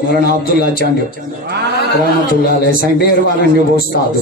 मौलाना अब्दुल्ला चांडियो रहमतुल्लाह अलैहि साईं बेरवारन जो उस्ताद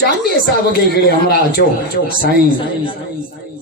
चांदी साहब के गिड़े हमरा अचो साईं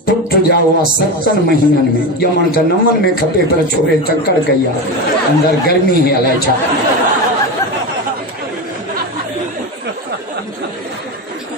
टुट जाओ 7 महीनन में जमन त 9 में खपे पर छोरे तकड़ कई अंदर गर्मी है अलाए छा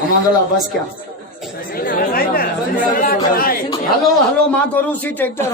अमादला बस क्या हेलो हेलो माँ को रूसी ट्रैक्टर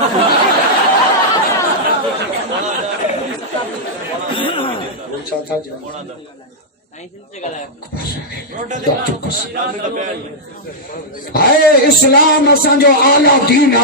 हाय इस्लाम असांजो आला दीन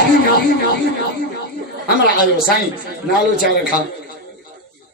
हमरा आयो साईं नालो छा रखा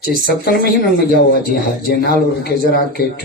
जे 7 महीननि में जाओ जी हाँ जे नालो रखे जरा केट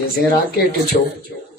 जैसे राकेट छो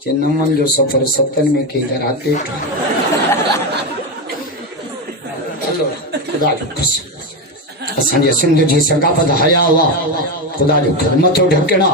जे 9 जो सफर 7 में के राकेट चलो खुदा जो कसम असांजे सिंध जी सकाफत हया हुआ खुदा जो मथो ढकणा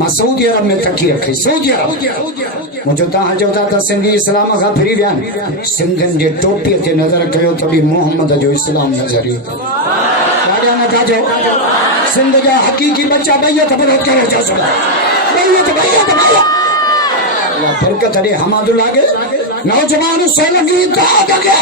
मां सऊदी अरब में तकी रखी सऊदी अरब मुझे तहां जो था सिंधी इस्लाम का फिरी विया सिंधन जे टोपी ते नजर कयो तो भी मोहम्मद जो इस्लाम नजर ईंदो ॾाढा न काजो सिंध जा हकीकी बच्चा बैयत बरत करो जसो बैयत अल्लाह बरकत दे हमादुल्लाह के नौजवान से लगी दाद के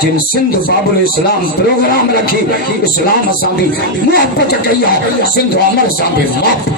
जिन सिंध बाबुल इस्लाम प्रोग्राम रखी इस्लाम सां भी मोहब्बत कई है सिंध अमर सां भी मोहब्बत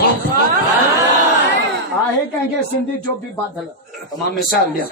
आहे कंहिंखे सिंधी जो भी बादल मां मिसाल ॾियां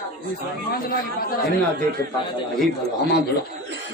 हिन देखे बादल ही भलो हमादुल्लाह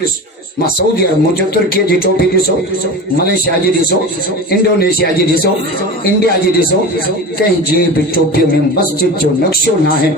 ॾिस मां सऊदी अरब मुझे तुर्की जी टोपी ॾिसो मलेशिया जी ॾिसो इंडोनेशिया जी ॾिसो इंडिया जी ॾिसो कंहिं जी भी टोपी में मस्जिद जो नक्शो ना है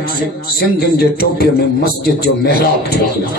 सिंधियुनि जे टोपी में मस्जिद जो मेहराब ठहियल आहे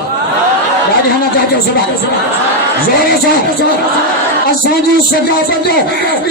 राजहाना चाचो सुभाणे ज़ोर सां असांजी सकाफत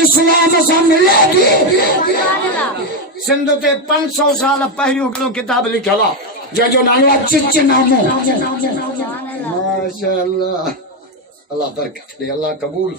इस्लाम सां मिले थी सिंध ते 500 साल पहिरियों हिकिड़ो किताब लिखियल आहे जंहिंजो नालो आहे चिचनामो माशाअल्लाह अल्लाह बरकत दे अल्लाह कबूल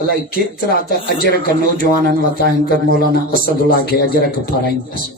अल्लाह केतिरा त अजरक नौजवाननि वता आहिनि त मौलाना असदुल्लाह खे अजरक पाराईंदसि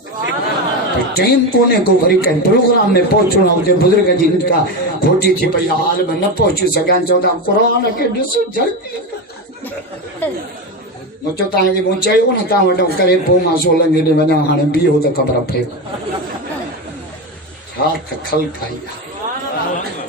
टाइम कोन्हे को वरी कंहिं प्रोग्राम में पहुचणो हुजे बुज़ुर्ग जी का खोटी थी पई हाल में न पहुची सघनि चवंदा क़ुर खे ॾिसो जल्दी मुझे तव्हांजी मूं चयो न तव्हां वटि करे पोइ मां सोलंगी ॾे वञा हाणे बीहो त ख़बर पए छा त ख़ल्क़ आई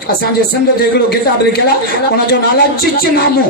असांजे सिंध ते हिकिड़ो किताब लिखियल आहे उनजो नालो आहे चिचनामो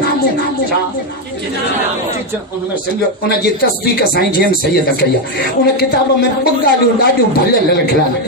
उनमें सिंध उनजी तस्दीक साईं जेम सैयद कई आहे उन किताब में ॿ ॻाल्हियूं ॾाढियूं भलियल लिखियल आहिनि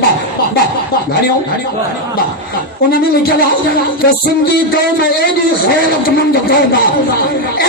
उनमें लिखियल आहे त सिंधी क़ौम एॾी ग़ैरतमंद क़ौम आहे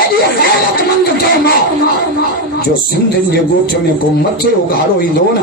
एॾी ग़ैरतमंद क़ौम आहे जो सिंधियुनि जे ॻोठ में को मथे उघाड़ो ईंदो न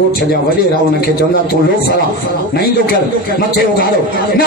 ॻोठ जा वॾेरा उनखे चवंदा तूं लोफर आहे न ईंदो कर मथे उघाड़ो न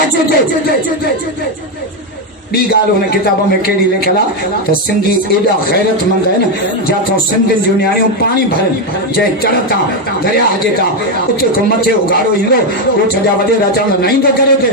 ॿी ॻाल्हि हुन किताब में कहिड़ी लिखियल आहे त सिंधी एॾा ग़ैरतमंद आहिनि जाथो सिंधियुनि जूं नियाणियूं पाणी भरनि जंहिं चढ़ तां दरिया जे तां उते को मथे उघाड़ो ईंदो ॻोठ जा वॾेरा चवंदा न ईंदो करे ते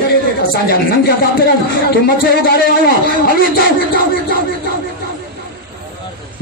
असांजा नंग था फिरनि तूं मथे उघाड़ो आयो आहे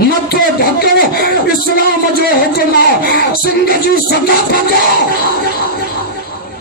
मथो ढकण इस्लाम जो हुकुम आहे सिंध जी सकाफत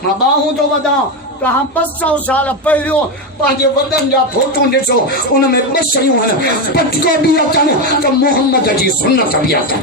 मां बाहूं तो वधां तहां 200 साल पहिरियों पंहिंजे वॾनि जा फोटो ॾिसो उनमें 2 शयूं आहिनि पटको बि अथनि त मोहम्मद जी सुन्नत बि अथनि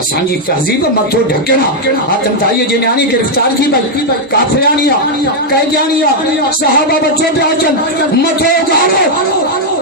असांजी तहज़ीब मथो ढकणा आतंकवादी जी न्याणी गिरफ्तार थी पई काफिरानी आहे कैदियानी आहे सहाबा बच्चो पिया अचनि मथो उघाड़ो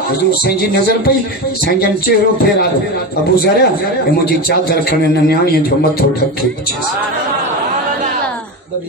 हुजूर साईं जी नज़र पई साईं जन चेहरो फेरायो अबू ज़र मुंहिंजी चादर खणे न न्याणीअ जो मथो ढके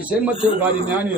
से मथे उघाड़ी न्याणी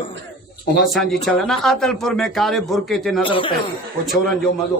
असांजी छल न आतलपुर में कारे बुरके ते नज़र पए वो छोरनि जो मज़ो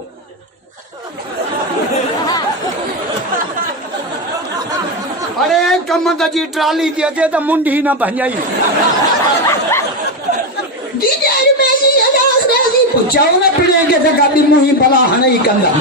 अरे कमंद जी ट्राली थी अचे त मुंडी न भञाई चओ न पिड़े खे त गाॾी मुंही भला हाणे ई कंदा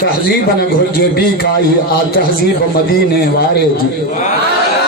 तहज़ीब न घुरिजे ॿी काई आ तहज़ीब मदीने वारे जी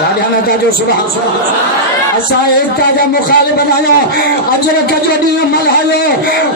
ॾाढा नथा जो सुभाणे असां एकता जा मुखालिफ आहियूं अजरक जो ॾींहुं मल्हायो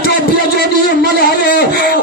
टोपीअ जो ॾींहुं मल्हायो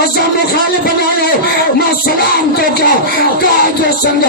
असां मुखालिफ आहियूं मां सलाम तो क्या कायदे संग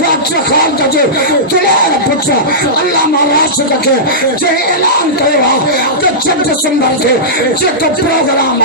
डॉक्टर खान जो दुलार पुत्र अल्लाह महाराज के जे ऐलान कयो तो 6 दिसंबर के जे तो प्रोग्राम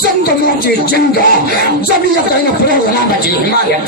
संत मोजी जिंदा जमीयत इन प्रोग्राम जी हिमायत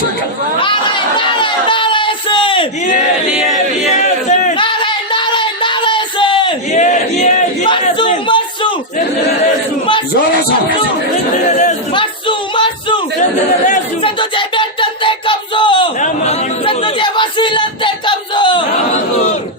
जोर से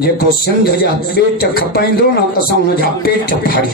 जेको सिंध जा पेट खपाइंदो न असां उन जा पेट फाड़ी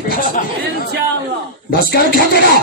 बस कर खतरा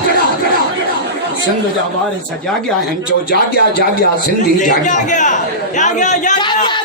सिंध जा बार जाग्या आहिनि जो जाग्या जाग्या सिंधी जाग्या जाग्या जाग्या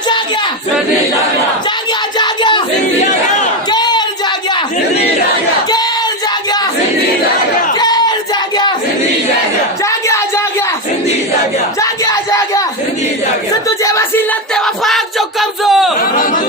जाग्या सिंधी जाग्या जाग्या जाग्या सिंधी जाग्या केर जाग्या सिंधी जाग्या केर जाग्या सिंधी जाग्या केर जाग्या सिंधी जाग्या जाग्या जाग्या सिंधी जाग्या जाग्या जाग्या सिंधी जाग्या सिंधु जे वसीलत ते वफाक जो कब्जो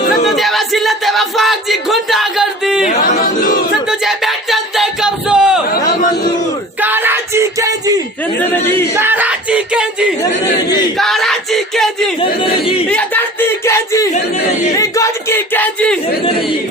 सिंधु जे वसीलत ते वफाक जी गुंडागर्दी सिंधु जे बेटन ते कब्जो कराची के जी कराची के जी कराची के जी ये धरती के जी ये गोदकी के जी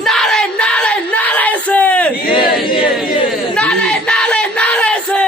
नारे नारे नारे से नारे नारे नारे से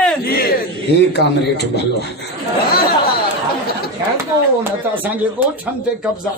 ये कामरेड भलो तो न तो असांजे गोठन ते कब्जा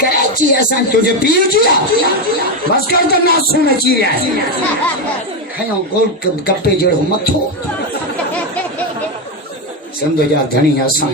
कराची असां तुझे पीउ जी बस कर तो ना सुन अची रहा खयो गोल गप्पे जड़ो मथो सिंध जा धनी असां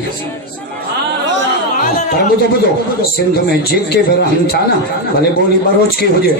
पर बुधो सिंध में जेके भी रहन था ना भले बोली बरोच की हुजे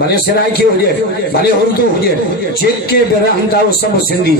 भले सराइकी हुजे भले उर्दू हुजे जेके भी रहन था वो सब सिंधी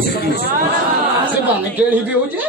ज़बान केड़ी भी हुजे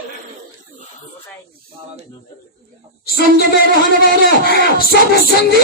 सिंध में रहने वाले सब सिंधी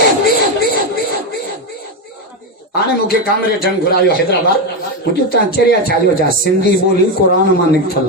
आने मुखे कामरे ठन घुरायो हैदराबाद मुझे ता चरिया चालियो जा सिंधी बोली कुरान में निकथल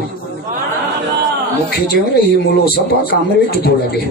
मुखे जो रे ये मुलो सपा कामरे तो लगे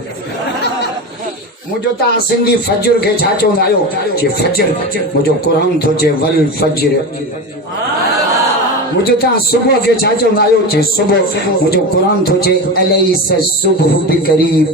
मुझे ता सिंधी फजर के छा चोंदा आयो जे फजर मुझे कुरान तो जे वल फजर मुझे ता सुबह के छा चोंदा आयो जे सुबह मुझे कुरान तो जे अलैस सुबह भी करीब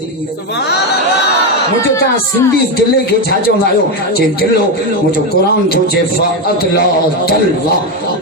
मुझे ता सिंधी दिले के छा चोंदा आयो जे दिलो मुझे कुरान तो जे फअदला दलवा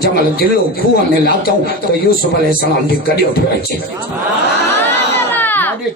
जमल दिलो खूह में लातो तो यूसुफ अलैहिस्सलाम भी कडियो पहुंचे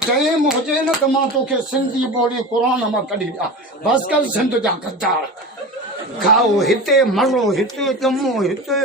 टाइम हो जाए ना तो मां तो के सिंधी बोली कुरान में कढी दा बस कल सिंध जा गद्दार खाओ हिते मरो हिते जमो हिते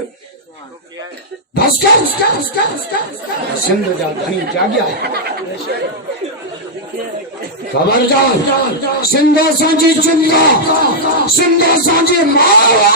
बस कर सिंध जा धनी जाग्या खबरदार सिंध सांजी चिंता सिंध सांजी मावा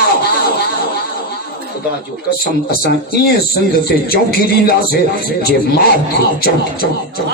खुदा जो कसम असां इए सिंध ते चौकी दींदा से जे मां की चौक चौक चौक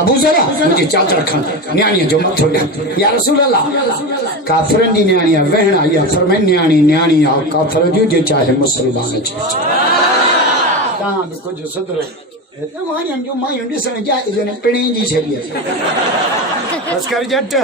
अबू जरा मुझे चादर खन न्याणी जो मथो या रसूल अल्लाह काफरन दी न्याणी वहना या फरमाए न्याणी न्याणी आ काफर जो चाहे मुसलमान जी ता कुछ सुधरो तो मां जो मां ॾिसण जा इजने पिणी जी छड़ी बस कर जट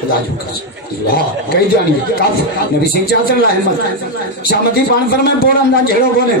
खुदा जो कसम ला कई जानी काफ नबी सिंह चादर ला हिम्मत शामती पान फरमाए पोड़न दा झेड़ो कोने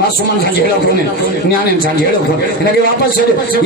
मासूमन सा झेड़ो कोने न्याणे सा झेड़ो कोने इनके वापस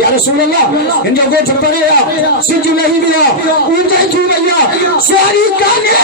या रसूल अल्लाह इन जो गोठ पड़े सिज नहीं दिया ऊंचे थी भैया सवारी काने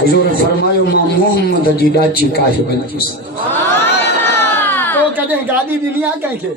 हुजूर फरमायो मां मोहम्मद जी डाची काहे बंदी तो कदे गाड़ी दिलिया कहे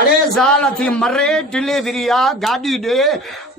अरे साल थी मरे डिलीवरी आ गाड़ी दे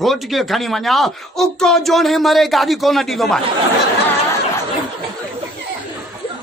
घोट के खणी वञा उको जोने मरे गाड़ी को न दीदो भाई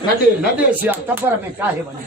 नदे सिया कबर में काहे वञे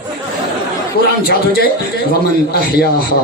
कुरान छा तो जे वमन अहयाहा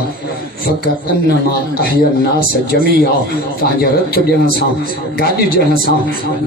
फकअन्नमा अहया नास जमीआ ताजे रत ॾियण सां गाॾी ॾियण सां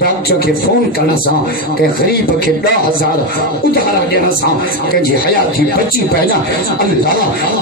डॉक्टर खे फोन करण सां के गरीब खे 10,000 उधार ॾियण सां कंहिंजी हयाती बची पए न अल्लाह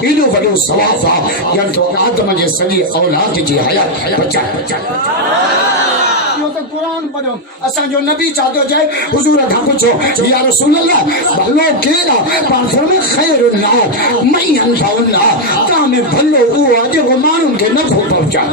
एॾो वॾो सवाब आहे ॼण तो आदम जे सॼी औलाद जी हयात बचाए तो कुरान पढ़ो असा जो नबी चाहतो जाए हुजूर का पूछो या रसूल अल्लाह भलो केरा पान फरमाए खैर ना मई अनफाउना ता में भलो वो जो मानुन के नफो पहुंचा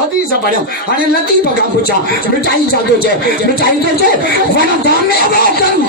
हदीस पढ़ो हाने लतीफ का पूछा मिठाई चाहतो जाए मिठाई तो जाए वन दामे वातन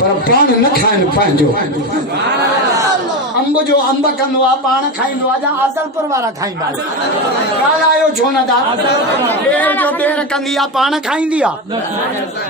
पर पान न खान पंहिंजो अंब जो अंब कंदो आहे पाण खाईंदो आहे या आदलपुर वारा खाईंदा ॻाल्हायो छो न था ॿेर जो ॿेर कंदी आहे पाण खाईंदी आहे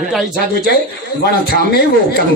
बेटा छा थो चए वण थामे वो कन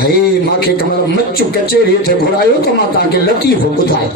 हे मूंखे कमल मच्छू कचेरीअ ते घुरायो त मां तव्हांखे लतीफ़ो ॿुधाए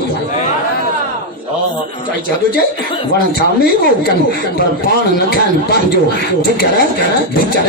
वण थामे वो कन पर पाण न खाइनि पंहिंजो धिकर भितर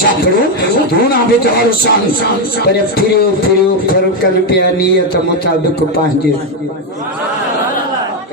छापड़ो धूना भितर सान पर फिरियो फिरियो फरकन पिया नियत मुताबिक पंहिंजे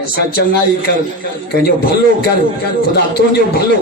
सच चङाई कर कंहिंजो भलो कर ख़ुदा तुंहिंजो भलो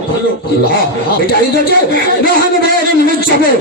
अल्लाह बेटा इधर जे रहन बेरन विच में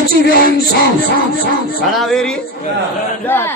अची वियो इंसान घणा वेरी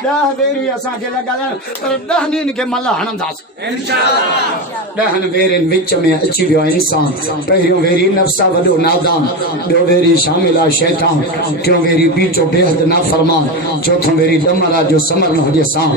ॾह वेरी असांखे लॻाइण पर 10 ॾींहंनि खे मल हणंदासीं इंशाअल्लाह 10 वेरनि विच में अची वियो इंसान पहिरियों वेरी नफ़्सा वॾो नादान ॿियो वेरी शामिल आहे शैतान टियों वेरी बीचो बेहद नाफ़रमान चौथों वेरी दमरा जो समर न हुजे सां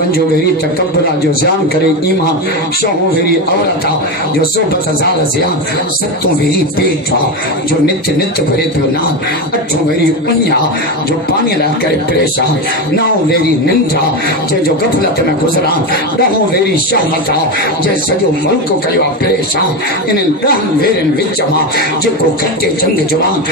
पंजो वेरी तकब्बुरा जो ज़ियान करे ईमान शहों वेरी औरत आहे जो सोबत ज़ाल ज़ियान सतों वेरी पेट आहे जो नित्य नित्य भरे पियो नाल अठों वेरी उञा जो पानी लाइ करे परेशान नौ वेरी निंड आहे जंहिंजो गफ़लत में गुज़रान ॾहों वेरी शहमत आहे जंहिं सॼो मुल्क कयो आहे परेशान इन्हनि 10 वेरनि विच मां जेको खटे जंग जवान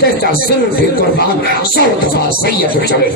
तंहिंजा सिर बि क़ुर्बान 100 दफ़ा सैयद चवे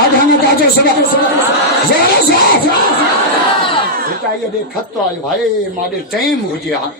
ॾाढा न ताजो सबक ज़ोर सां बेटा ये खत आयो भाई मारे टाइम हुजे हा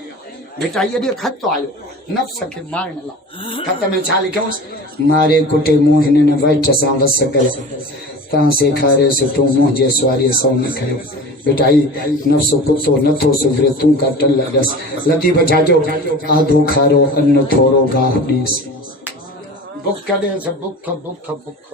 बेटा ये खत आयो नफ्स के मारण ला खत में छा लिखियोसि मारे कुटे मुंह हिन वट सां वस कर तां सेखारे से तू मुंहिंजे सवारी सौ न खयो बेटा नफ्स कुत्तो नथो सुधरे तू कटल लॻस लतीफ़ छाजो आधो खारो अन्न थोरो गाह ॾीस बुख ॾे बुख बुख बुख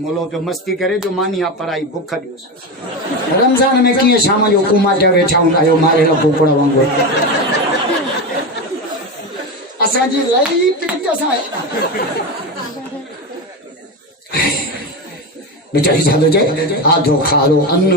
मोलो पे मस्ती करे जो मानी आ पराई बुख दियोस रमजान में किए शाम जो कुमाटा वेठा आयो मारे कुकड़ा वांगो असा जी लई पेट असा बेटा साधो जाए आधो खारो अन्न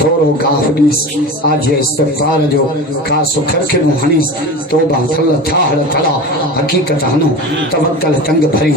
थोरो गाह ॾीस आजे इस्तग़फ़ार जो का सुखर के हणीस तौबा थल थाड़ तला हकीकत हनो तवक्कल तंग भरी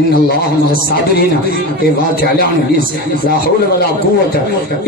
इन अल्लाह मअ साबिरीन ए बात अलान ॾीस ला हौल वला कुव्वत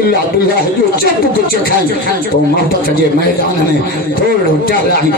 इल्ला बिल्लाह जो जब कुछ खाए तो मोहब्बत जे मैदान में थोड़ो टहलाई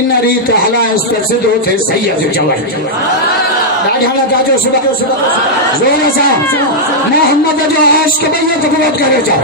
इन रीत हला इस्तसिदो थे सैयद जवाई ॾाढा गाजो सुबह जोर से मोहम्मद जो आशिक बैयत बुलंद करे जा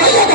बैयत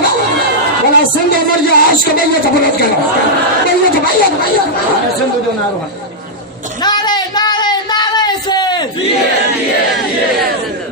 वाला सिंध उमर जो आशिक बैयत बुलंद करो बैयत सिंध जो नारो नारे नारे नारे से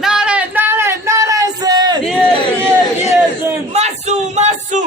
नारे नारे नारे से मसू मसू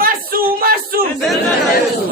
मसू मसू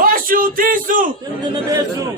होशू तीसू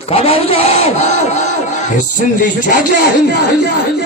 खबरदार सिंधी जाजा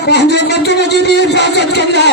पंहिंजे वतन जी भी हिफ़ाज़त कंदा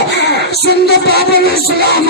सिंध बाबुल इस्लाम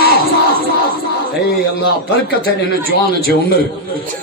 ए अल्लाह बरकत इन जवान जो उम्र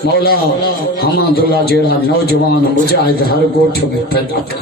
मौला हमादुल्लाह जेड़ा नौजवान मुजाहिद हर गोठ में पैदा कर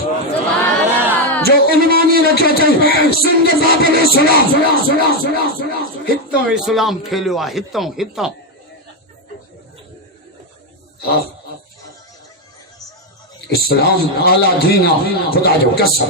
जो इमानी रखे थे सिंध बाबुल इस्लाम हितों इस्लाम फैलियो आहे हितों हाँ इस्लाम आला दीना खुदा जो कसम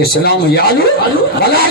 इस्लाम यालू भला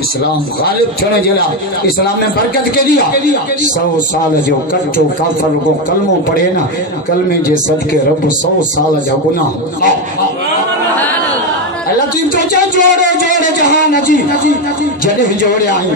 इस्लाम गालिब थियण जे लाइ इस्लाम में बरकत के दिया 100 साल जो कट्टो काफर को कलमो पढ़े ना कलमे जे सदके रब 100 साल जा गुनाह लतीफ तो जोड़े जोड़े जहान अजी जॾहिं जोड़े आई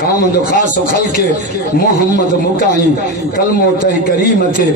कामद खास खलके मोहम्मद मुकाई कलमो तह करीम थे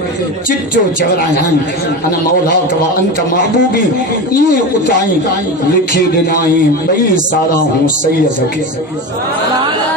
चिट्टो चवराई अन मौला कवा अंत महबूबी ये उताई लिखी दिनाई बई सारा हूं सैयद के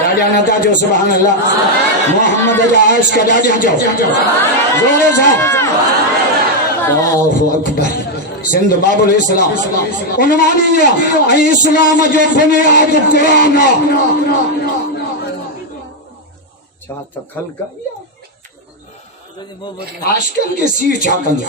डाडिया नता जो सुभान अल्लाह मोहम्मद जा आशिक डाडिया जो जोरे सा अल्लाहु अकबर सिंध बाबुल इस्लाम उन्वानिया इस्लाम जो बुनियाद कुरान छा त खलक आशिकन के सी छा कंदो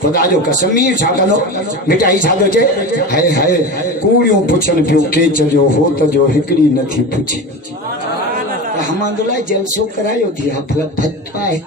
खुदा जो कसम ई छा कंदो मिठाई छा थो चए हाय हाय कूड़ियूं पुछनि पियो केच जो होत जो हिकड़ी नथी पुछे हमादुल्लाह जलसो करायो थी हफ़लत फत आहे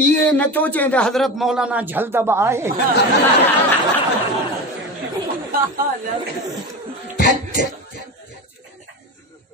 ये न तो चें हजरत मौलाना झलदब आहे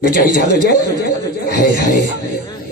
बेटा इजाजत है हाय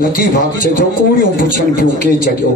नथी भाग छे तो कोणियो पुछन पियो के चढ़ियो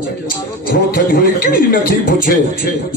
हो थजो एकड़ी नथी पुछे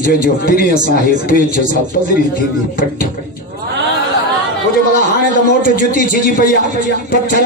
जे जो पिरिय साहे पेच सा पदरी थी दी पट मुझे बोला हाने तो मोट जुती छिजी पया पत्थर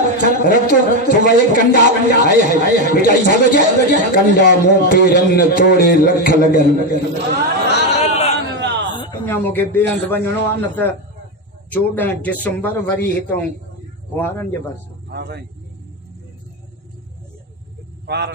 रत तो वही कंडा हाय हाय बेटा इजाजत है कंडा मुंह पे रन तोड़े लख लगन कन्या मोके बेंत वणो आ न त 14 दिसंबर वरी हितो वारन जे बस हां भाई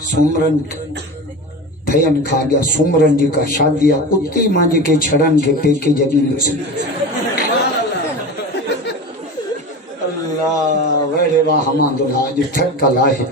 सुमरन थयन खा गया सुमरन जी का शादिया उती मां जी के छड़न के पेके जदी अल्लाह वेरे वाह हमादुल्लाह जी थकला है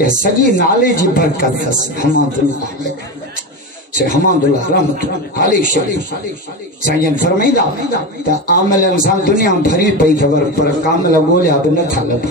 ये सजी नाले जी बरकत हस हमादुल्लाह से हमादुल्लाह रहमत हाली शरीफ साईं फरमाईदा त आमल इंसान दुनिया भरी पई खबर पर कामल गोलिया बि न था लब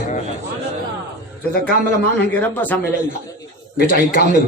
तो त कामल मानन के रब सा मिलेगा बेटा ही कामिल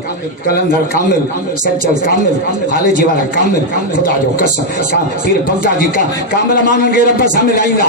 कलंदर कामिल सच्चल कामिल हाले जी वाला कामिल खुदा जो कसम पीर बगदादी का कामिल मानन के रब सा मिलाईंदा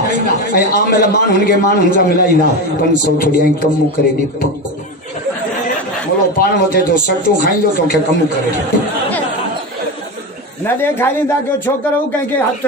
ए आमल मानन के मानन सा मिलाईंदा 500 थोड़ी आई कम करे दी पक्को बोलो पान होते तो सट्टू खाइंदो तो के कम करे न दे खाइंदा के छोकरो कहीं के हथ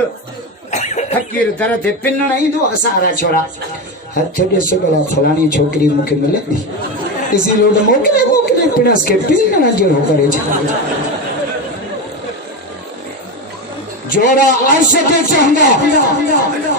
फकीर दर ते पिन नहीं दो असारा छोरा हथ दे सगला फलानी छोकरी मुके मिले इसी लोड मोकले पिनस के पिन ना जो करे जोड़ा अर्श ते चंगा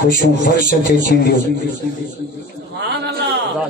खुशू फर्श ते छिंदियो सुभान अल्लाह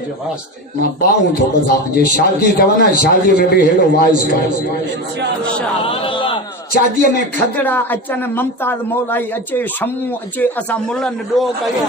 मां पाऊं तो बता जे शादी कवना शादी में भी हेलो वाइज कर शादी में खदड़ा अचन ममताज मौलाई अचे शमू अचे असा मुलन डो कयो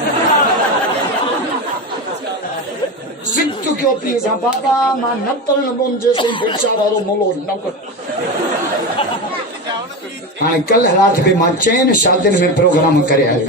सिद्ध क्यों पी सा बाबा मां नतल बोन जैसे बेचारो मोलो नक हां कल रात भी मां चैन शादी में प्रोग्राम करे आयो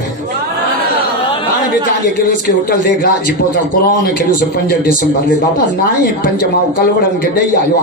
हां बेटा के गिरस के होटल दे गाजी पोता कुरान के 5 दिसंबर ले बाबा नाए पंज मां कलवड़न के दई आयो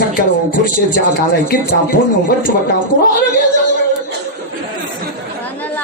सकरो खुर्शे चा काले किता फोनो वट वटा कुरान के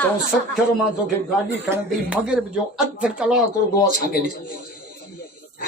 तो सत्तर मां तो के गाड़ी कर दी मगरिब जो अध कलाक को संगे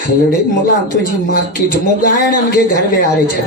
हलड़े मुला तुझी मार्केट मुगायणन के घर में आ रहे छे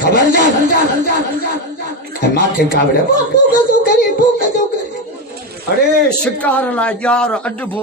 खबरदार माथे कावड़े भूखा तो करे अरे शिकार ला यार अडबो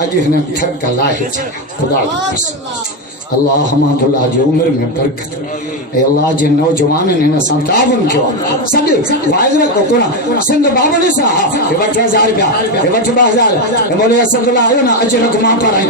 अज ने थक लाए खुदा अल्लाह हमादुल्लाह जी उम्र में बरकत ए अल्लाह जे नौजवान ने न संतावन क्यों सगे वायरा को कोना सिंध बाबली सा ये 8000 रुपया ये 12000 बोले असदुल्लाह आयो ना अजर को मां पर आई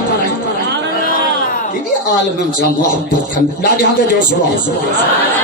दीदी आलम से मोहब्बत खन दादी हां जो सुबह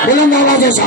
बुलंद आवाज से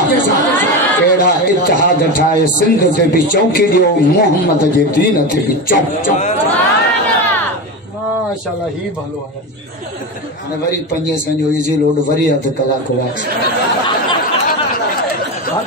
केड़ा इत्तेहाद ठाए सिंध ते भी चौकी दियो मोहम्मद जे दीन ते भी चौक माशाअल्लाह ही भलो है ने वरी पंजे संजो इजी लोड वरी अध कलाक वाच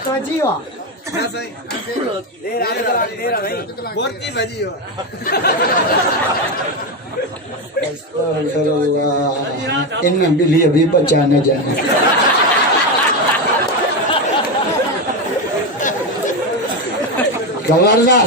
हां जीवा हां सही देर नहीं बोरती बजी हो अल्लाह इन बिल्ली अभी बचा न जाए खबरदार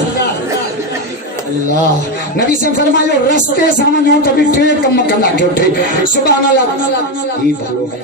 अल्लाह नबी से फरमायो रास्ते सामने हो तभी ट्रे कम कला के उठे सुभान अल्लाह ये भलो है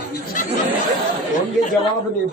उनके जवाब दे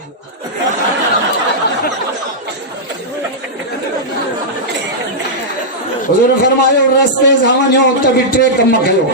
हुजूर फरमायो रास्ते सामने हो तभी ट्रे कम कयो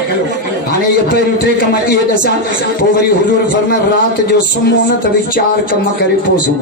हाने ये पहिरियों ट्रे कम ये दसा पो वरी हुजूर फरमायो रात जो सुम्हो न तभी 4 कम करे पोसू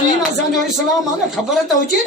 दीन असा जो इस्लाम आने खबर तो हुजे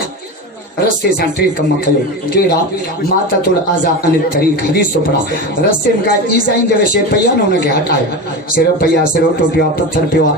रस्ते से ट्रे कम कयो केड़ा माता तुल आजा अन तरीक हदीस तो पढ़ा रस्ते में का ईसाई जे शे पया न उनके हटाया सिर पया सिर टो पिया पत्थर पिया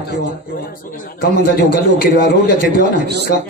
कम दा जो गलो किरवा रोड ते पियो ना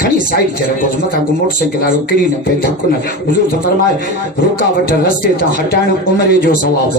खड़ी साइड ते रखो मथा को मोटरसाइकिल आरो किरी न पे धक्को न हुजूर तो फरमाए रुकावट रस्ते ता हटाण उम्र जो सवाब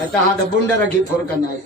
है ता दा बुंडर की फुरकन है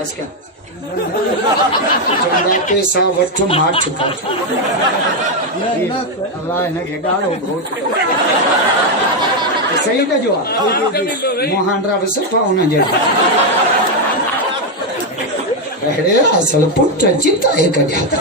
बस क्या चंदा पैसा वठो मार चुका अल्लाह इनखे ॾाढो घोट सही था जो मोहांडरा बि सुठा हुन जे अड़े असल पुट चिता एक जाता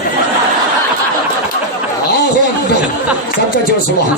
सब तो जो सुभान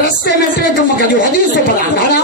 रस्ते में टे कम कजो हदीस से पढ़ा घड़ा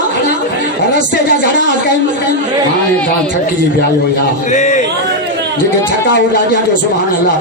रस्ते जा घड़ा कहीं हां ता थकी भी आयो यार जेके थका हो राजा जो सुभान अल्लाह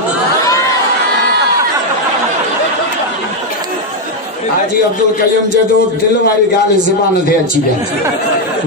हाजी अब्दुल कयूम जे दो दिल वाली गाल जुबान थे अची गया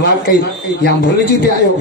वाकई या भूल जी पे आयो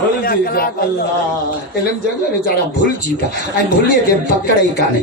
भूल जी अल्लाह इल्म जंगल बेचारा भूल जी पा ऐं भूलिए के पकड़ ही काने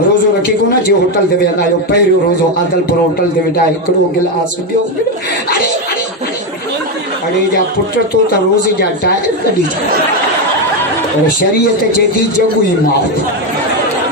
रोजो रखी को ना जे होटल ते वेंदा आयो पहिरियों रोजो आदलपुर होटल ते वेठा हिकिड़ो गिलास ॿियो अरे जा पुट तो त रोज जा टायर कढी और शरीयत चेती जगू ही माफ़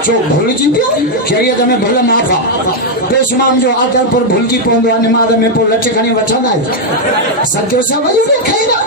जो भूल जी पियो शरीयत में भल माफ़ आहे पेशमान जो आदलपुर भूल जी पवंदो आहे निमाज़ में पोइ लच खणी वठंदा आहियूं सजो सब खाईंदा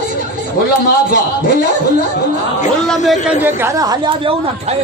भुल माफ़ आहे भुल में कंहिंजे घर हलिया वियो न खाए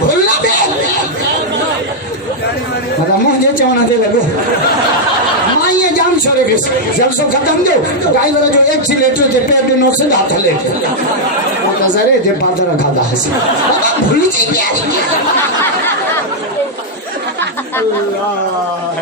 भुल मतलब मुझे चवण ते लॻो माईअ जाम छोरे खे जलसो ख़तम थियो ड्राइवर जो एक्सीलेटर ते पैर ॾिनो सिधा थले त ज़रे ते पादर खाधा हसी भुलिजी पिया अल्लाह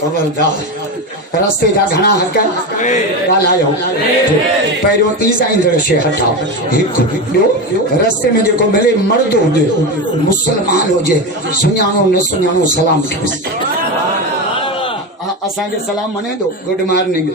खबरदार रस्ते जा घणा हक ॻाल्हायो पहिरियों तीस ईंदड़ शइ हटाओ हिकु ॿियो रस्ते में जेको मिले मर्द हुजे मुसलमान हुजे सुञाणो न सुञाणो सलाम असांखे सलाम मने दो गुड मॉर्निंग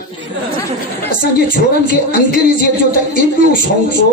असांजे छोरनि खे अंग्रेजीअ जो त एॾो शौक़ु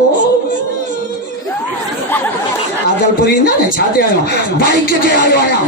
आदलपुर ईंदा न छा ते आयो बाइक ते आयो आहियां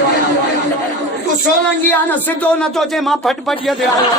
सोलंगी आहे न सिधो नथो चे मां फटफटीअ ते आयो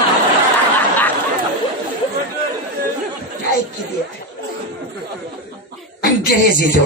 अंग्रेजी जो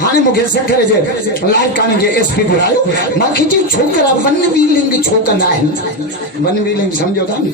हाणे मूंखे सखर जे लाइकानी जे एसपी घुरायो मूंखे चई छोकिरा वन व्हीलिंग छो कंदा आहिनि वन व्हीलिंग सम्झो था न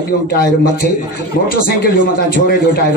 अॻियों टायर मथे मोटरसाइकिल जो मथां छोरे जो टायर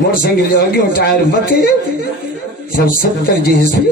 मोटरसाइकिल जो अॻियों टायर मथे सब 70 जी हिस्ट्री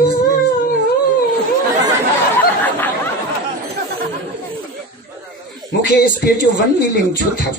मुखे इस पे जो वन व्हीलिंग छो था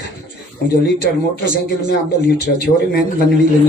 मुझे लीटर मोटरसाइकिल में 2 लीटर छोरे में वन व्हीलिंग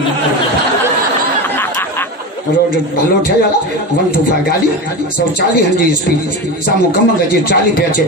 रोड भलो ठहियल 125 गाड़ी 140 जी स्पीड सामू कम के ट्राली पे अचे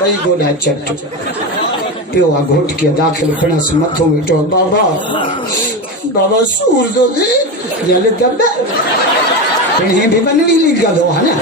भाई गोडा चट पियो आ घोट के दाखिल पिणस मथो वेठो बाबा बाबा सूर दो दे जले तब पिणे भी वन व्हीलिंग का दो है ना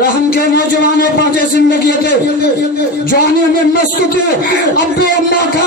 रहम के नौजवानों पांचे जिंदगी थे जवानी में मस्त थे अब्बे अम्मा का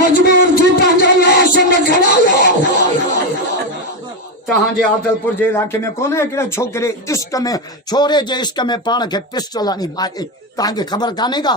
मजबूर थी पांचा लाश में खड़ा तहां जे आदलपुर जे इलाके में कोने हिकिड़े छोकिरे इश्क में छोरे जे इश्क में पाण खे पिस्टल हणी मारे तहांखे ख़बर कान्हे का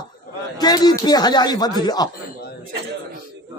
केॾी थी हजाई वधी आहे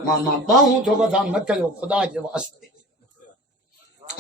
मां बाहूं थो बधा न कयो ख़ुदा जे वास्ते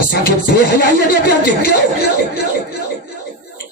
असांखे बेहयाई ॾे पिया कयो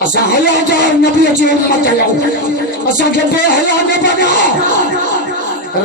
असां हयादार नबी जी उम्मत आहियूं असांखे बेहया न बना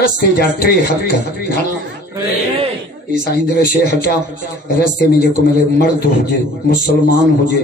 रस्ते जा 3 हक़ घणा ईसा इंद्र शे हटा रस्ते में जेको मिले मर्द हुजे मुसलमान हुजे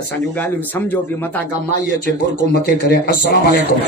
असांजो ॻाल्हियूं सम्झो कि मता का माई अचे बुरको मथे करे अस्सलाम वालेकुम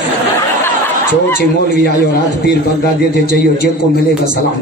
छो चे मौलवी आयो रात पीर बगदादी ते चयो जेको मिले का सलाम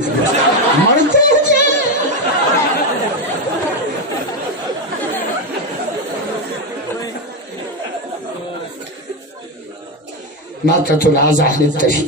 मर्द नातुल आज़ाद तरी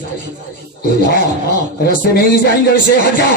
रस्ते में ही जाएंगे से हटा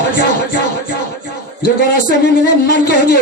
जो रास्ते में मिले मर्द हुजे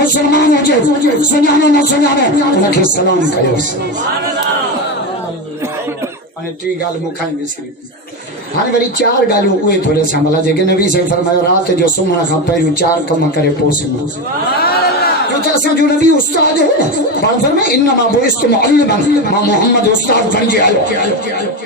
मुसलमान हुजे सुञाणो न सुञाणो उनखे सलाम कयो अने टी गाल मुखाई विसरी हाणे वरी 4 ॻाल्हियूं उहे थोरे सां भला जेके नबी से फरमायो रात जो सुम्हण खां पहिरियों 4 कम करे पोइ सुम्हो जो तो असा जो नबी उस्ताद हो बात फरमाए इन्नमा बुइस्तु मुअल्लिमन मां मोहम्मद उस्ताद बन जे आयो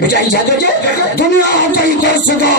बुझाई छा जे दुनिया तई दर्स का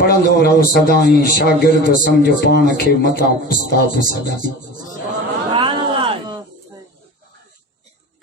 पढ़ंदो रहो सदाई शागिर्द समझ पाण खे मता उस्ताद सदाई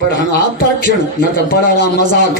पढ़ना परखण न तो पढ़ना मजाक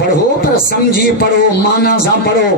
पढ़ो पर समझी पढ़ो माना सा पढ़ो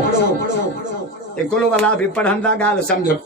एकोलो वाला भी पढ़ंदा गाल समझो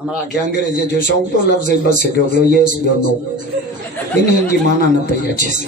हमारा के अंग्रेजी जो शौक तो लफ्ज बस है जो यस जो नो इन्हीं की माना न पई अच्छे से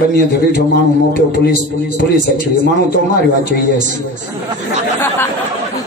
बनिए तो बैठो मानो मोटो पुलिस अच्छी मानो तो मारियो अच्छे यस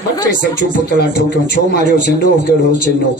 बच्चे से चुप तला ठोक्यो छो मारियो सिंडो केड़ो चिन्नो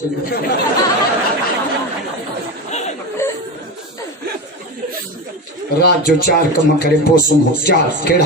रात जो 4 कम करे पोसुम हो 4 केड़ा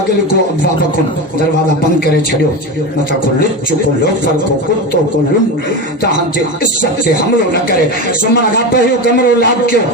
अगले को अब्बा बकुन दरवाजा बंद करे छड़ियो मथा को लुच्चो को लोफर को कुत्तो को लुन ताहं जे इज्जत से हमलो न करे सुमन का पहियो कमरो लाभ क्यों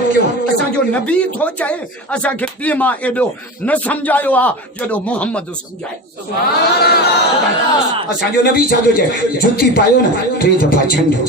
असा जो नबी थो चाहे असा के पीमा एडो न समझायो आ जदो मोहम्मद समझाए सुभान अल्लाह असा जो नबी छा जो जुती पायो न 3 दफा छंडो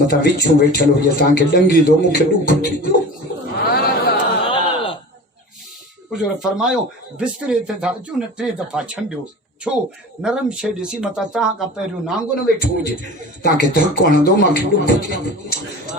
मथा विचू बैठलो जे ता के डंगी दो मुखे दुख थी हुजूर फरमायो बिस्तरे ते था जो न 3 दफा छंडियो छो नरम शे दिसी मता ता का पेरो नांगो न वेठो जे ताके धक्को न दो माके दुख थी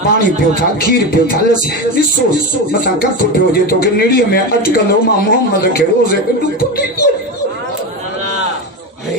पानी पियो था खीर पियो था लस्सी दिसो मता कप पियो जे तो के नेड़ी में अटकलो मा मोहम्मद के रोजे के दुख थी हे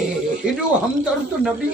इदो हमदर्द नबी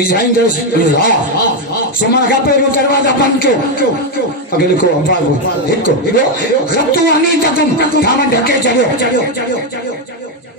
इजाइन दर्श अल्लाह सुमन का पेरो दरवाजा बंद क्यों अगले को अब्बा को हिको गत्तु अनी तकम थाम ढके चलो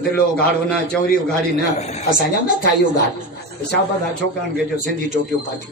दिलो गाड़ो ना चौरी गाड़ी ना असा न थायो गाड़ शाबादा छोकरन के जो सिंधी टोपियो पाती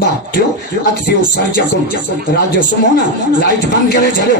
बाटो अतफियो सरजकुम रात जो सुमो ना लाइट बंद करे चलो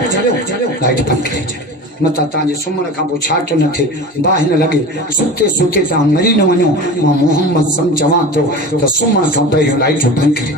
लाइट बंद करे चलो मता ताजे सुमन का पो छाट न थे बाहि न लगे सुते सुते ता मरी न वणो मां मोहम्मद समझवा तो सुमन का पहियो लाइट बंद करे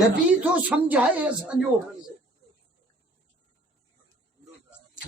नबी तो समझाए असांजो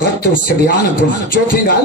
वक्त से बयान को चौथी गाल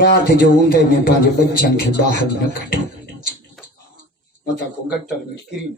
रात जो ऊंदे में पांजे बच्चन के बाहर न कटो मता को गटर में किरी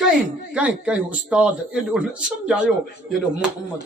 कहीं उस्ताद एडो न समझायो एडो मोहम्मद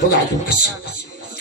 खुदा जो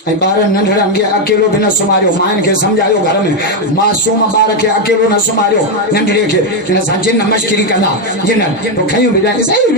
ऐ बार नंढड़ा के अकेलो भी न सुमारियो मान के समझायो घर में मासूम बार के अकेलो न सुमारियो नंढड़े के न जिन मश्करी करना जिन तो खयो बिना सही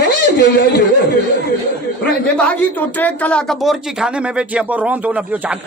रे बेभागी तो 3 कलाक बोरची खाने में बैठी अब रोन तो न पियो चाट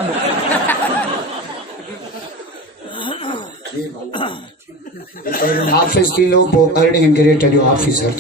ऑफिस की लोग अरड़े ग्रेट जो ऑफिसर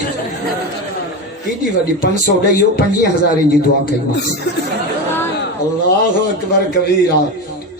केडी वडी 500 ॾियो 50,000 जी दुआ कई मां अल्लाह अकबर कबीरा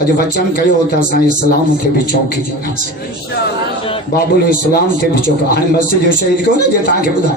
अज वचन कयो त असां इस्लाम थे भी चौकी इंशाल्लाह बाबुल इस्लाम थे भी चौक हां मस्जिद जो शहीद को न जे ता के बुधा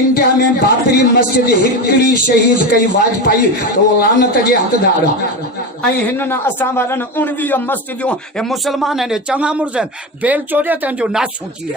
इंडिया में बाबरी मस्जिद हिकड़ी शहीद कई वाजपेयी तो लानत जे हकदार आई हिन न असां वारन 19 मस्जिदों ए मुसलमान ने चंगा मुर्जन बेल चोरे तन जो नाश सोची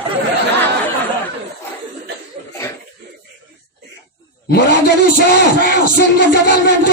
मुरादली शाह सिंध गवर्नमेंट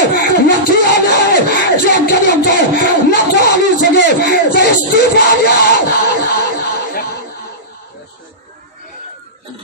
नथी आने जो कदम तो न तो आने सके तो इस्तीफा दिया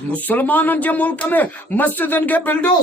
मुसलमानन जे मुल्क में मस्जिदन के बिल्डो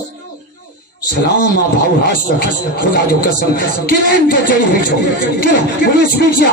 सलाम आ भाव राष्ट्र खुदा जो कसम किलेन तो चढ़ी बिछो किलो पुलिस बिछा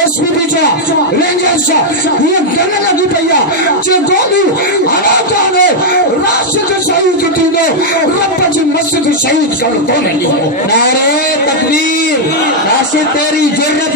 एसपी बिछा रेंजर सा ये गने लगी भैया जे गोली हराता ने राशिद शहीद थींदो रब जी मस्जिद शहीद कर कोने लिखो नारे तकबीर राशिद तेरी जुर्रत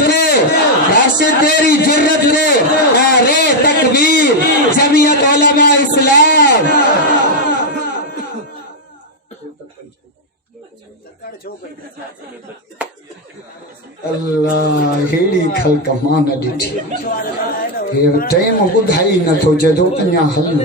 रे नारे तकबीर जमीयत उलमा इस्लाम अल्लाह हेड़ी खल्क मान ॾिठी हे टाइम ॿुधाई नथो जदो अञा हल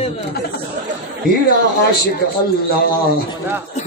हीरा आशिक अल्लाह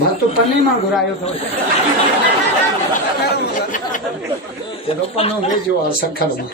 मां तो पन्ने मां घुरायो तो जदो पन्नो भेजो आ सखर मां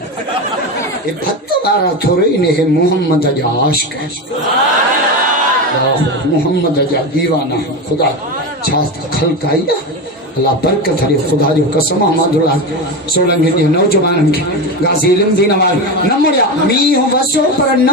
ए भत वारा थोरे ने मोहम्मद जा आशिक मोहम्मद जा दीवाना खुदा छा खल्क आई अल्लाह बरकत हरे खुदा जो कसम अहमदुल्लाह सोलंगी जे नौजवानन के गाजी इल्म दी नवाज न मुड़िया मींह वसो पर न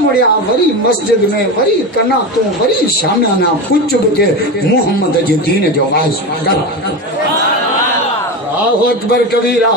मुड़िया वरी मस्जिद में वरी कना तू वरी शामियाना कुछ के मोहम्मद जे दीन जो वाज कर अल्लाहु अकबर कबीरा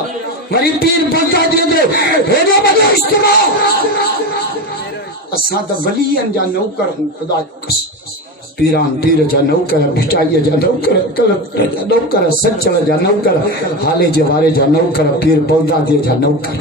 वरी पीर बता दे हेडो बदो इज्तिमा असा त वलियन जा नौकर हूं खुदा पीरान पीर जा नौकर भिटाई जा नौकर कलम जा नौकर सचल जा नौकर हाले जे वारे जा नौकर पीर बगदादी जा नौकर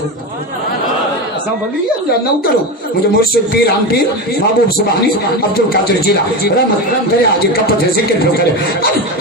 असा वलियन जा नौकर मुझे मुर्शिद पीरान पीर महबूब सुभानी अब्दुल कादिर जिला रहमत करे आज कप थे जिक्र जो करे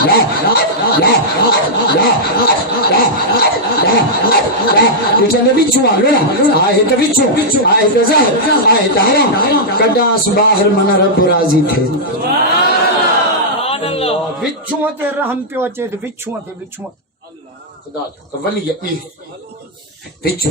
ला ला ला ला इतने बिच्छू आ लो आए तो बिच्छू आए तो जहर आए तो हराम कदास बाहर मना रब राजी थे बिच्छू ते रहम पे अचे तो बिच्छू खुदा तो वली ई बिच्छू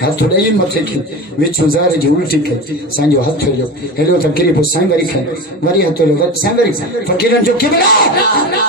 हाथ थोड़ा ये मथे की बिच्छू ज़ारे जी उल्टी के सांजो हाथ लो हेलो तो गिरी पर सांग वरी खाए वरी हाथ लो सांग वरी फकीरन जो किबला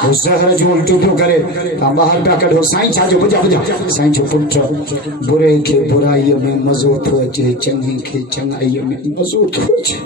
वो ज़हर जो उल्टी तो करे ता बाहर पे कर हो साईं छा जो बुझा साईं जो पुत्र बुरे के बुराई में मज़ो तो अचे चंगी के चंगाई में मज़ो तो अचे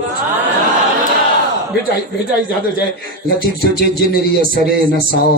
बेटा ज्यादा जाए लतीफ सोचे जिनरी सरे न साओ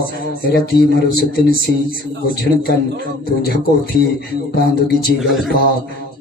रती मरु सतन सी वो झणकन तो झको थी पांद गिची गल पा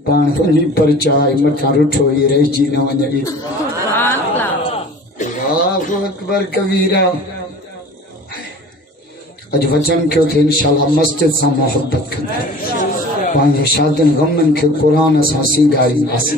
पान वनी पर चाय मथा रुठो ये रह जी न वनी अल्लाहु अकबर कबीरा अज वचन क्यों थे इंशाल्लाह मस्जिद सा मोहब्बत कंदा पांजे शादन गमन के कुरान सा सिंगारी आसी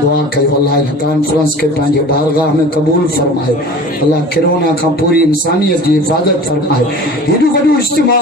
दुआ कयो अल्लाह कॉन्फ्रेंस के पांजे बारगाह में कबूल फरमाए अल्लाह कोरोना का पूरी इंसानियत की हिफाजत फरमाए हेडो वडो इज्तिमा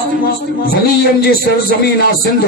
वलियन जी सरजमीन आ सिंध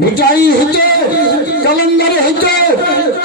मिटाई हिते कलंदर हिते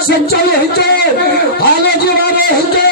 सच्चल हिते हाले जी वाले हिते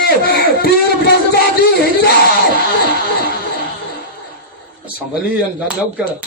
पीर बगदादी हिते संभलियन दा नौकर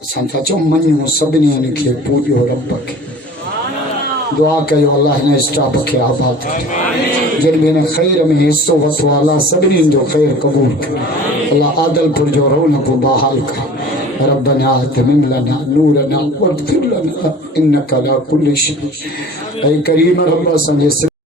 संता चो मन्यो सभिनी के पूजो रब के दुआ कयो अल्लाह ने स्टाफ के आबाद जिन में खैर में हिस्सो वतो अल्लाह सभिनी जो खैर कबूल कर अल्लाह आदलपुर जो रौनक बहाल कर रब्बना आतमिम लना नूरना वगफिर लना इन्नका ला कुल्ली शै ऐ करीम रब्बा संजे